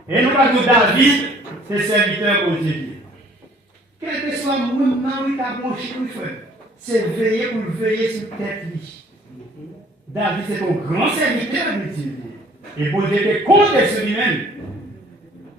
Et nous parlons de David, c'est serviteur de Dieu. Quel que soit le monde, il a branché pour le faire. C'est veiller pour veiller sur tête. David, c'est un grand serviteur de Dieu. Et pour Dieu était contre lui-même.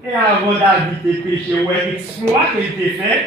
Et avant David de péché, ou un exploit qu'il était fait,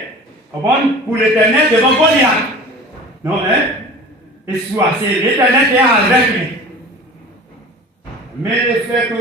pour l'éternel devant Goliath. Non, hein? Exploit, c'est l'éternel qui est avec lui. Mais le fait que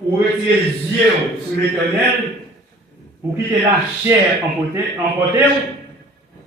vous retirez les yeux sur l'éternel, vous quittez la chair emportée,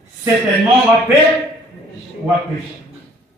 certainement on va pécher.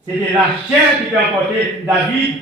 C'était la chair qui a emporté David.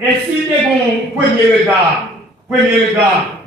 Et s'il était bon premier regard,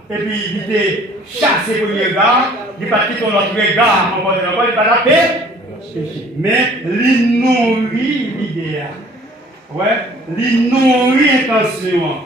et puis il était chassé premier regard, il partit ton autre regard, emporté encore, il va la pécher. Mais il nourrit l'idéal. Ouais, il nourrit intention.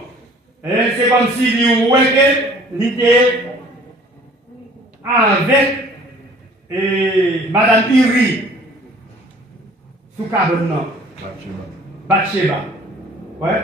C'est comme si il était avec Madame Uri sous cabane. Bathsheba. Ouais.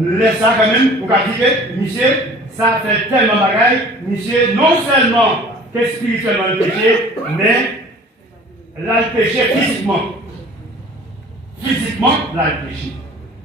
Laisse ça quand même pour dire monsieur, ça fait tellement de bagaille, monsieur, non seulement que spirituellement le péché, mais là le péché physiquement. Physiquement, là le péché.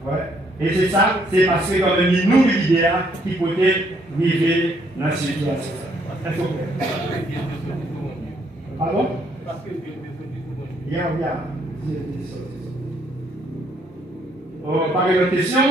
Ouais. Et c'est ça, c'est parce que quand même il nous l'idéal qui peut vivre dans la situation. Pardon? Parce que Dieu est Yeah. On parle de question?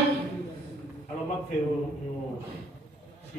Alors, je vais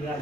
faire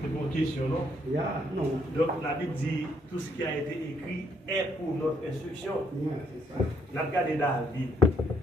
c'est une question, non? Yeah, non. Donc, la Bible dit tout ce qui a été écrit est pour notre instruction. Yeah, c'est ça. On a regardé David,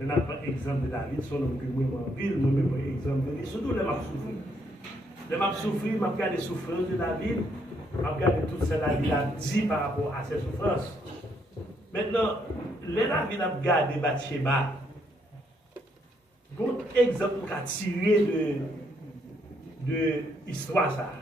on a pris exemple de David, son nom que moi, en ville, nous avons pris exemple de lui, surtout les m'a souffert. Les m'a souffert, m'a regardé les souffrances de David, m'a regardé tout ce que David a dit par rapport à ses souffrances. Maintenant, les David a regardé Bathsheba. Bon exemple qu'a tiré de l'histoire ça.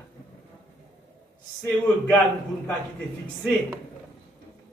C'est regard pour ne pas quitter fixé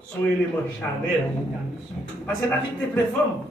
son élément charnel. Parce que David était plein de femmes.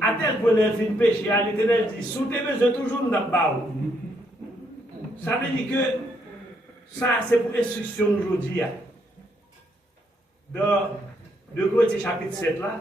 À tel point elle fait péché, à l'Éternel dit, sous tes besoins toujours nous n'avons. Ça veut dire que ça c'est pour instruction aujourd'hui. Dans le Corinthiens chapitre 7 là,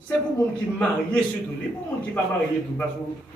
c'est pour les gens qui sont mariés surtout. Les pour les gens qui ne sont pas mariés tout parce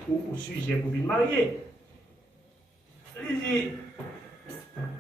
au sujet pour venir marier. Il dit,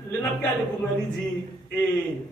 le Napgade pour moi, il dit, et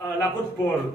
l'apôtre Paul,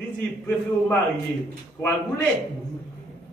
il dit, préférez marier pour rouler.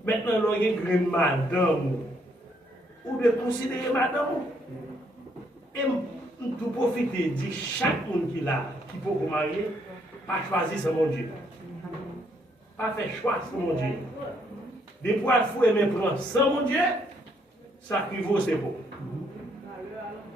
Maintenant, l'on a une madame, ou de considérer madame. Et tout profiter de chaque monde qui l'a, qui peut vous marier, pas choisir ce mon Dieu. Pas faire choix sur mon Dieu. Des poils fous et prendre sans mon Dieu, ça qui vaut c'est beau.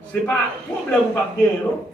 Ce n'est pas problème ou pas bien, non?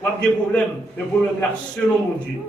Pas bien problème, mais problème là selon mon Dieu.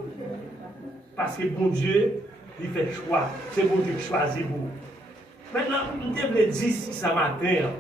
Parce que bon Dieu, il fait choix. C'est bon Dieu qui choisit vous. Maintenant, je te dire si ça matin,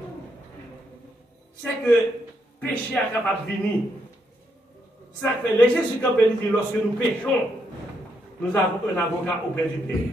c'est que péché est capable de venir. Ça fait les Jésus quand il dit lorsque nous péchons, nous avons un avocat auprès du Père.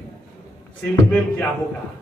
C'est lui-même qui est avocat.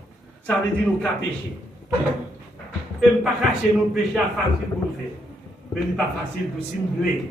Ça veut dire nous qu'à pécher. Et ne pas cacher nos péchés facile pour le faire. Mais il n'est pas facile pour simuler.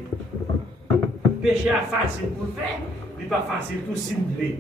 Péché facile pour le faire, il n'est pas facile pour simuler.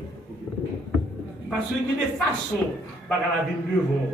Parce qu'il y a des façons par la Bible devant.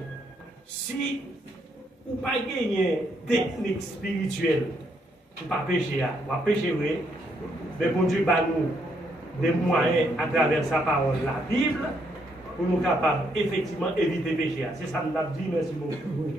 Si vous n'avez pas gagné technique spirituelle pour ne pas pécher, vous ne pécher, mais bon Dieu va nous des moyens à travers sa parole, la Bible, pour nous capables effectivement éviter le péché. C'est ça que nous avons dit, merci beaucoup.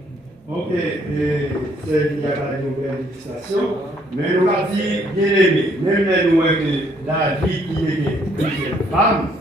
Ok, il n'y a pas de nouvelle législation, mais nous avons dit, bien aimé, même les nous que la vie qui était plusieurs femmes,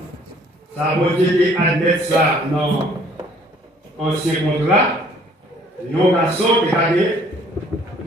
ça va dire admettre ça dans l'ancien contrat, nos garçons qui avaient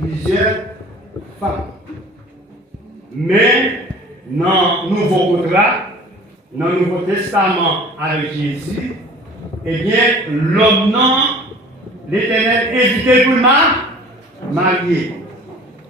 plusieurs femmes. Mais dans le nouveau contrat, dans le Nouveau Testament avec Jésus, eh bien, l'homme non, l'Éternel évité pour marier.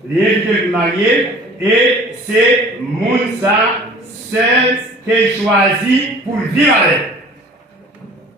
Il est évité pour marier, et c'est Mounsa seul qu'il choisit pour vivre avec.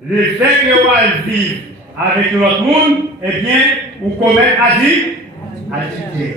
Le fait qu'il va vivre avec l'autre monde, eh bien, ou commettre adultère.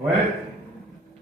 Ouais.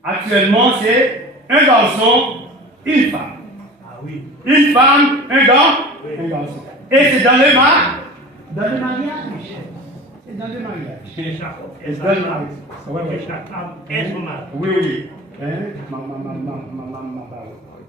Actuellement, c'est un garçon, une femme. Ah oui. Une femme, un garçon. Et c'est dans le mariage. C'est dans le mariage. C'est ça. C'est dans le mariage. Ouais, ouais. C'est chaque femme est son mari. Oui, oui. Hein?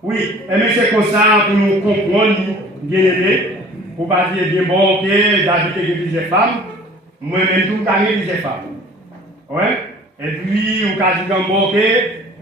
Oui, mais c'est comme ça pour nous comprendre, bien aimé, pour pas dire bien bon, ok, David est plusieurs femmes, moi-même tout carré plusieurs femmes. Ouais? Et puis, on a dit comme bon, ok,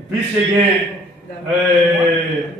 plus c'est bien,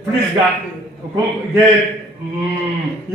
plus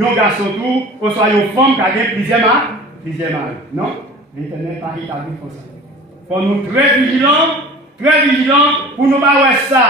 un garçon tout, ou soit une femme qui a plusieurs maris. Non? L'Éternel pas établi pour ça. Il faut nous très vigilants pour nous pas voir ça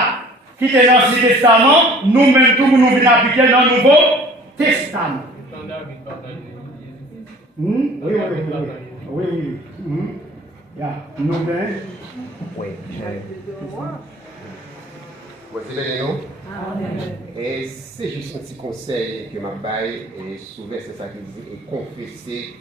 qui était dans l'Ancien Testament, nous-mêmes tout nous venons appliquer dans le Nouveau Testament. Oui. Nous venons. Oui. Voici les noms. Et c'est juste un petit conseil que m'a baille et souvent c'est ça qu'il dit, et confesser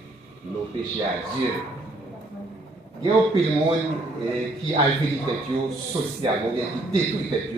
nos péchés à Dieu. Il y a un peu de monde qui a vécu socialement, bien qui détruit tête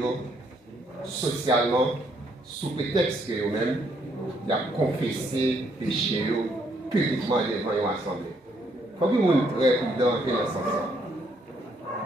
socialement, sous prétexte que eux-mêmes, il a confessé péché publiquement devant une assemblée. Il faut que nous soyons très prudents dans ce sens.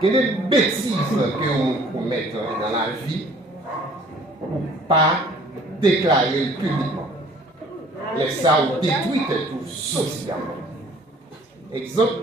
Il y a des bêtises que nous commettons dans la vie, pas déclarer publiquement. Mais ça, on détruit tout socialement. Exemple,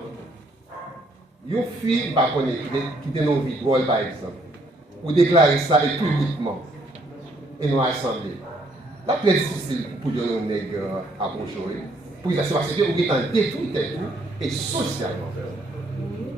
une fille qui était dans vie drôle, par exemple, ou déclarer ça publiquement et nous assemblée. La plus difficile pour nous nègres approcher. Pour ça, c'est parce que vous êtes en détruit et socialement.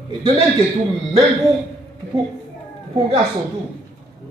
Et de même que tout, même pour un garçon tout,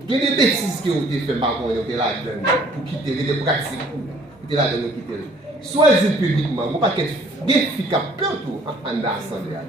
il y a des bêtises que vous avez fait maintenant, vous êtes là-dedans pour quitter, des pratiques pour quitter là-dedans pour quitter. Soit dit publiquement, vous ne pouvez pas être efficace tout en assemblée.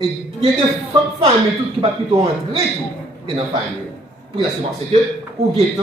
Et il y a des familles qui ne peuvent plutôt entrer tout dans la famille. Pour la parce que vous êtes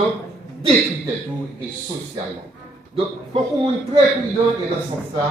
détruit tout et socialement. Donc, il faut qu'on soit très prudent et dans ce sens-là,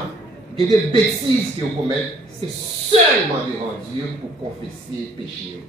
il y a des bêtises que vous commettez, c'est seulement devant Dieu pour confesser péché.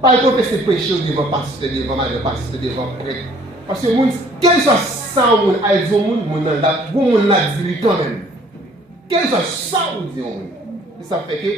Pas confesser péché devant pasteur, devant madame pasteur, devant prêtre. Parce que quel soit ça, vous avez dit, vous l'avez dit quand même. Quel soit ça, vous dites, ça fait que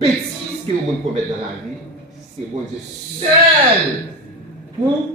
bêtises que vous commettez dans la vie, c'est bon Dieu seul pour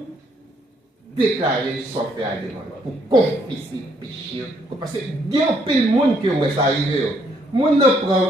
déclarer son fait à devant, pour confesser péché. Parce que il y a peu de monde qui moi ça arrive. Monde ne prend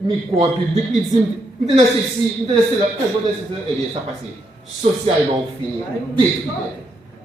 micro en public, il dit, il dans ceci, il dans cela, et bien ça passe socialement fini, détruit.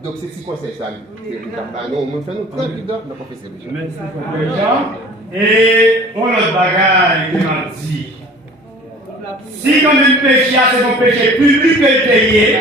Donc c'est ce conseil ça. Non, on fait nous très prudent dans confesser péché. Merci pour les gens. Et on autre bagaille qui m'a dit. Si comme un péché, c'est mon péché public qui est payé.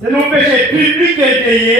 C'est mon péché public qui est payé.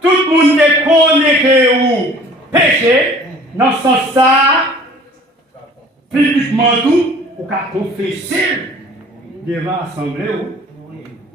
Tout le monde connaît que vous péché. Dans ce sens-là, publiquement tout, vous pouvez confesser devant l'Assemblée.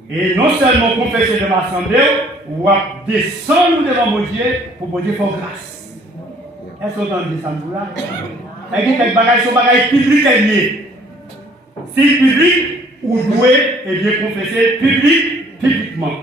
Et non seulement confesser devant l'Assemblée, vous descendre devant mon Dieu pour vous dire pour grâce. Est-ce qu'on entend ça là? Et qui quelque bagaille sont bagaille public lié. Si public, vous devez bien confesser publiquement.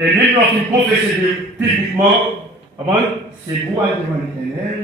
Et même lorsque vous confessez publiquement, c'est vous aller devant l'Éternel.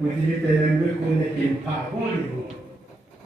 Vous dites l'Éternel, me connaître mes paroles,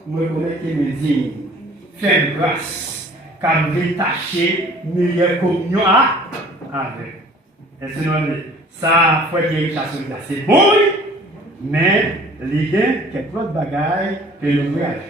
me connaître mes dignes, faire grâce, car me détacher, meilleure communion avec. Et sinon, ça, il faut dire que c'est bon, mais l'idée, quelques autres bagailles que le voyage.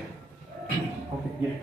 Ok, bien.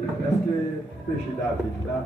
Est-ce que le péché David là,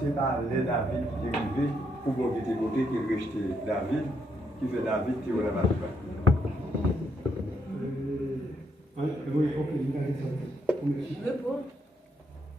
c'est pas les David qui est arrivé, ou bon qui était côté qui rejeté David, qui fait David qui relève à tout.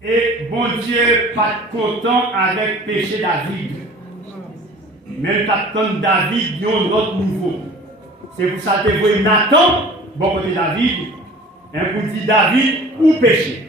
Et bon Dieu pas content avec péché David. Même quand David il y a un autre nouveau. C'est pour ça que vous voyez Nathan, bon côté David, pour dire David ou péché.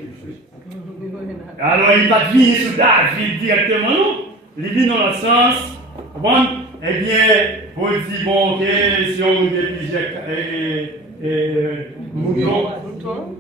Alors il va venir sur David directement, non? Il vient dans le sens, Bon, eh bien, vous dites, bon, ok, si on a plusieurs moutons,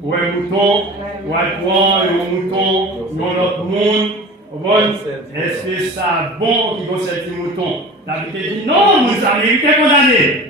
ouais, moutons, ouais, point, un mouton, non, l'autre monde, bon, est-ce que ça bon qui va sortir mouton? David dit, non, nous avons été condamnés.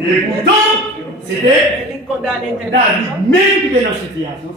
Et pourtant, c'était David même qui était dans cette situation.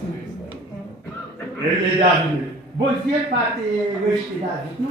Et David, bon Dieu pas te rejeter David, non,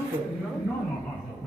non.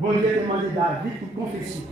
Bon Dieu te demandé David pour confesser.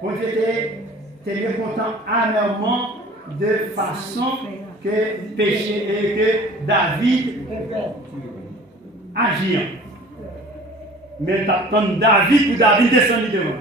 Bon Dieu te mécontent amèrement de façon que péché et que David agit. Mais t'attends David pour David descendre devant.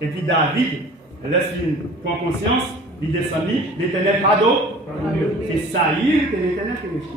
Et puis David, laisse-lui prendre conscience, il descend, l'Éternel pardon. C'est Saïl que l'Éternel te rejeté.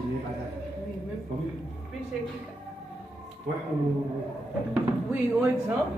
Oui, un exemple.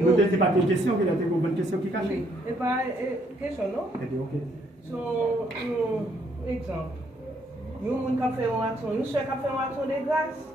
Vous n'avez pas de question, vous avez une bonne question qui cache. Et pas question, non? Ok. Son exemple. Nous, on a fait une action, nous sommes fait une action de grâce.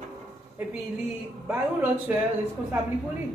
Et puis, il a l'autre soeur responsable pour lui.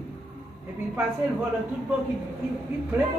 Et puis, il passe, il vole tout le temps, il plein de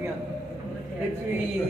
viande. Et puis,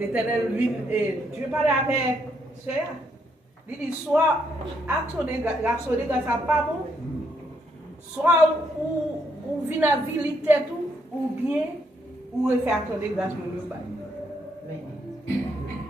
l'Éternel, Dieu parlait avec soeur. Il dit, soit l'action de grâce n'est pas bon, soit ou vient à viliter tout, ou bien, ou faire action de grâce pour nous.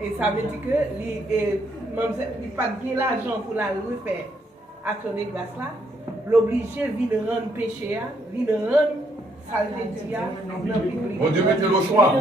Et ça veut dire que il n'a pas de l'argent pour la refaire action de grâce là, l'obliger de rendre péché, de rendre saleté dans le public. Bon Dieu, mettez le choix.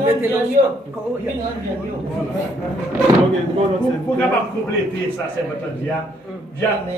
Pour capable compléter ça, c'est votre dia.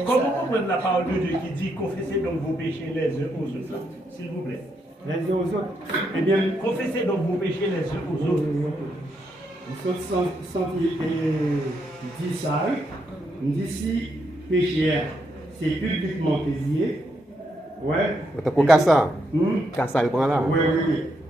Comment vous comprenez la parole de Dieu qui dit confessez donc vos péchés les uns aux autres, s'il vous plaît. Les uns aux autres. Eh bien, confessez donc vos péchés les uns aux autres. Sans dire ça, on dit si péché, c'est publiquement payé. Ouais. Pour Kassa. Kassa, il prend là. Oui.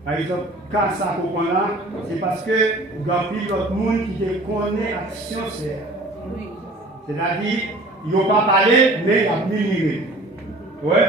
Par exemple, Kassa, qu'on prend là, c'est parce que il y a d'autres monde qui te connaît l'action, c'est-à-dire, ils n'ont pas parlé, mais il a murmuré. Ouais.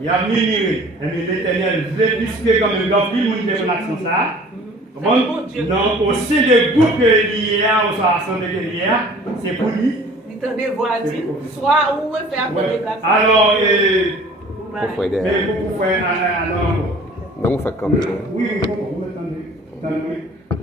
Il a murmuré. Et l'Éternel veut, puisque comme il y a plus de monde qui fait l'action, ça. Non, au sein des groupes que l'IA, ou soit assemblée de l'IA, c'est pour lui. Il t'en dévoile, soit ou faire pour les gars. Alors, pour faire alors. Non, vous faites comme ça. Oui, vous m'entendez.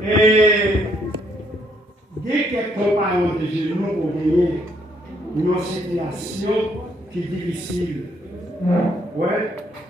Et dès que compagnons de genoux pour gagner une situation qui est difficile. Ouais.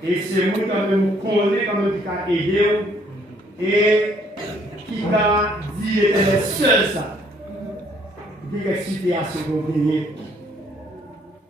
Et c'est nous quand même qu'on est quand même qui a aidé et qui a dit est seul ça. Des situations pour gagner.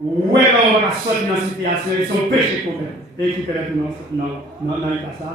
Ouais, on va sortir dans la situation, ils sont péchés pour eux. Et qui peut être dans le cas ça.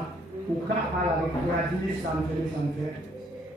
Pour parler avec vous, dire ça me fait,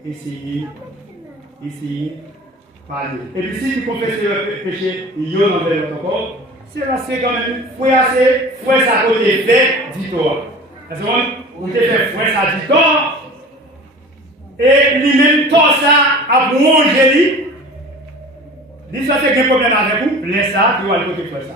essayer, parler. Et puis si tu confesses le péché, il y a un envers encore, c'est là c'est quand même, fouet ça côté fait, dis-toi. Parce que vous te fait fouet ça, dis-toi. Et lui-même, tout ça, a mangé lui. Dis ça, c'est un problème avec vous, laisse ça, tu vas le côté faire ça.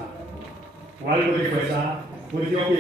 Vous dire, ok,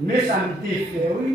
mais ça me fait, oui,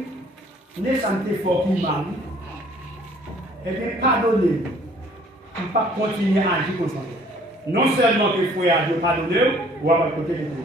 mais ça me fait fort pour mal. Eh bien, pardonnez, pour ne pas continuer à agir comme ça. Non seulement qu'il faut agir, pardonner, ou à votre côté de vous.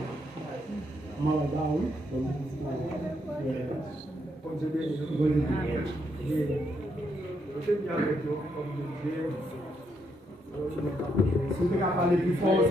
Si vous parler plus fort, si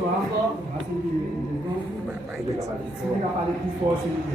vous parler plus fort, s'il vous plaît.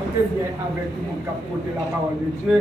On te vient avec tout le monde qui a porté la parole de Dieu.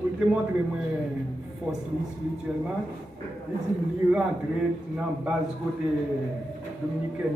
Pour te montrer moi force spirituellement, il rentre dans la base côté dominicain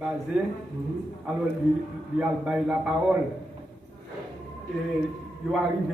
basé. Alors il a la parole. Et il arrive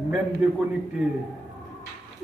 même déconnecté.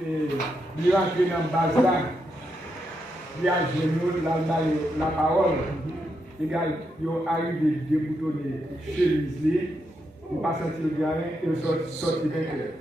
Et il rentre dans la base là. Il a genoux la parole. Les gars, ils ont arrivé des boutons de chemise, ils passent sur le terrain et ils sortent de vainqueur.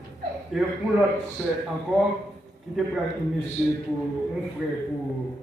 Et pour l'autre, c'est encore qui te prend un monsieur pour un frère pour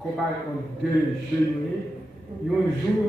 comparer deux genoux, un jour,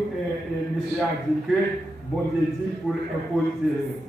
monsieur a dit que bon Dieu dit pour imposer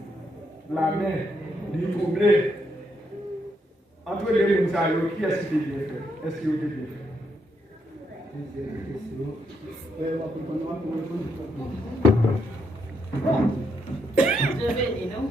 la main, lui troubler. Entre les deux, qui est-ce qui est bien fait? Est-ce qu'il est bien fait? Je vais dire non.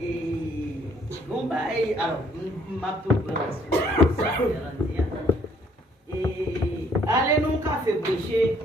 Et bon, alors, ma préparation, et allez nous café prêcher,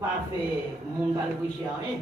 pas faire mon cal prêcher rien.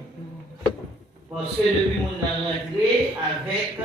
Parce que depuis mon rentré avec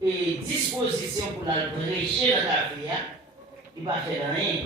et disposition pour la prêcher dans la vie, il va faire rien.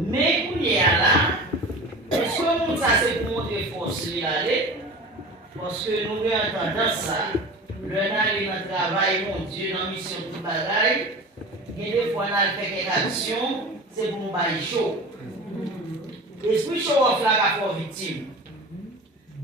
Mais pour y aller, est-ce que ça c'est pour montrer force aller? Parce que nous avons tendance ça. Le aller dans le travail, mon Dieu, dans la mission de bagaille, et des fois on a fait quelques actions, c'est pour nous bailler chaud. L'esprit chaud offre la pour victime.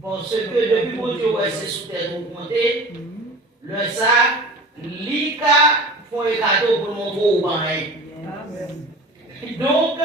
Parce que depuis mon Dieu, c'est sous terre pour monter, le sac, l'ICA font un cadeau pour montrer au bain. Donc,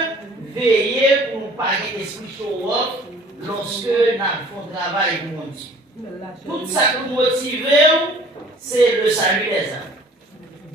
veillez pour ne pas avoir l'esprit show off lorsque nous faisons travail pour mon Dieu. Tout ça qui motive, c'est le salut des âmes.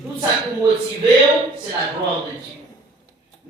Tout ça qui motive, c'est la gloire de Dieu.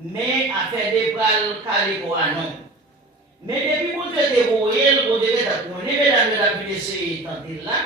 Mais à faire des bras calés pour un non. Mais depuis que Dieu est dévoyé, le Dieu est appris, mesdames et la vie de ce tenter là,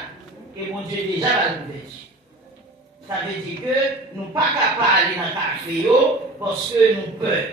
que mon Dieu déjà va nous faire. Ça veut dire que nous ne sommes pas capables d'aller dans le café parce que nous peur.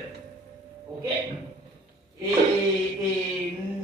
Ok?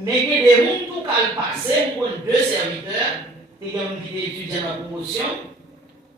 Mais il y a des gens qui ont passé pour deux serviteurs, qui ont étudié dans la promotion,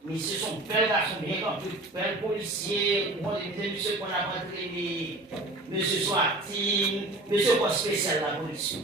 mais ce sont belles garçons bien campés, belles policiers, monsieur qu'on a entraîné, monsieur Swarting, monsieur quoi spécial la police.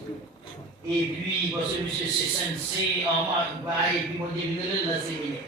Et puis, parce que monsieur CSNC, en Marc, et puis mon débuté dans le séminaire.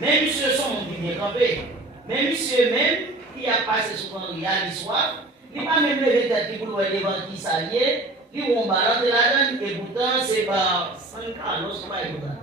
Même monsieur sont bien campés, même monsieur même qui a passé souvent l'histoire, il n'a pas même levé tête pour le devant qui s'alliait, il vont balancer la donne, et pourtant c'est par 5 ans, c'est pas écoutant.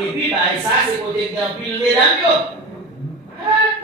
Et puis, ça c'est côté qui a pris le mesdames.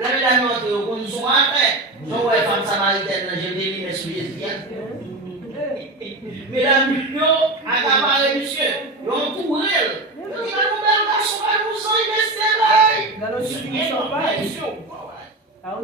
La mesdames, on sont après, je vois les femmes samaritaines, je délie mes souliers. Mesdames, accaparé monsieur, ils ont tout réel. Ils ont dit, dans nos institutions, pas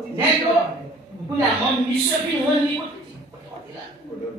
pour la maman, monsieur, puis on dit,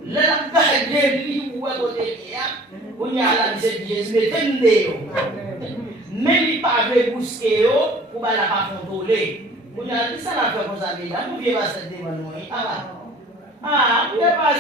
là, la bague de lui, ou à côté de on y a la misère de Jésus, mais il parle bousquer pour la pas contrôler. On y a dit ça, la fait comme ça, là, nous viens pas se demander. Ah, vous n'avez pas de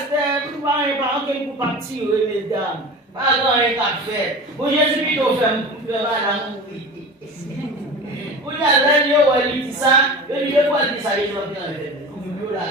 vous n'avez pas pour partir, mesdames. Pas dans un café. Vous Jésus plutôt fait la mourir. Vous avez l'air dit ça, et lui de quoi dit ça, il va bien faire. Vous la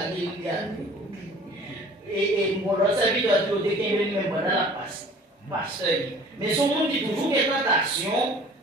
et mon serviteur qui est venu même dans la passe. Pasteur. Mais son monde dit toujours que tentation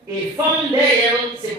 et femme derrière ces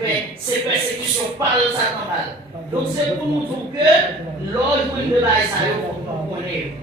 persécutions par le Satan mal. Donc c'est pour nous dire que l'ordre de la ça on connaît.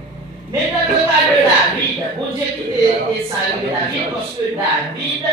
Mais dans le cas de David, bon Dieu qui est salué David parce que David,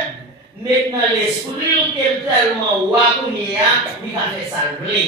maintenant l'esprit qui est tellement roi comme il a fait salver.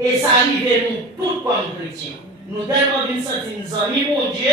Et ça arrive nous tous comme chrétiens. Nous tellement bien sentir nos amis, mon Dieu,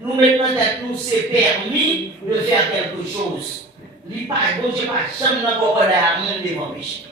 nous maintenant nous c'est permis de faire quelque chose. Il pas bon Dieu pas jamais n'importe quoi à monde devant péché.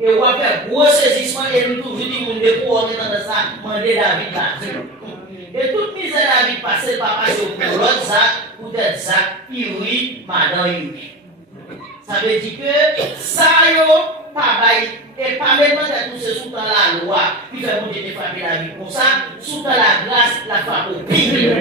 Et on va faire gros saisissement et nous toujours dit mon Dieu pour entrer dans ça, demander David là. Et toute misère David passé pas passer au l'autre sac, peut-être sac, Uri, madame Uri. Ça veut dire que ça yo pas bail et pas maintenant de tout ce sous dans la loi qui fait mon Dieu de frapper la vie comme ça, sous dans la grâce la frappe au pire.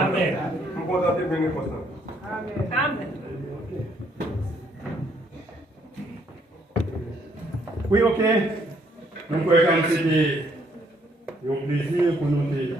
Amen. Nous contenter bien les postes. Amen. Oui, ok. Donc, comme c'était un plaisir pour nous de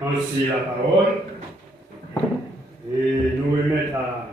penser la parole et nous remettre à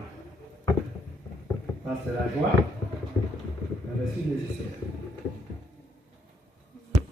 passer la joie. Merci nécessaire.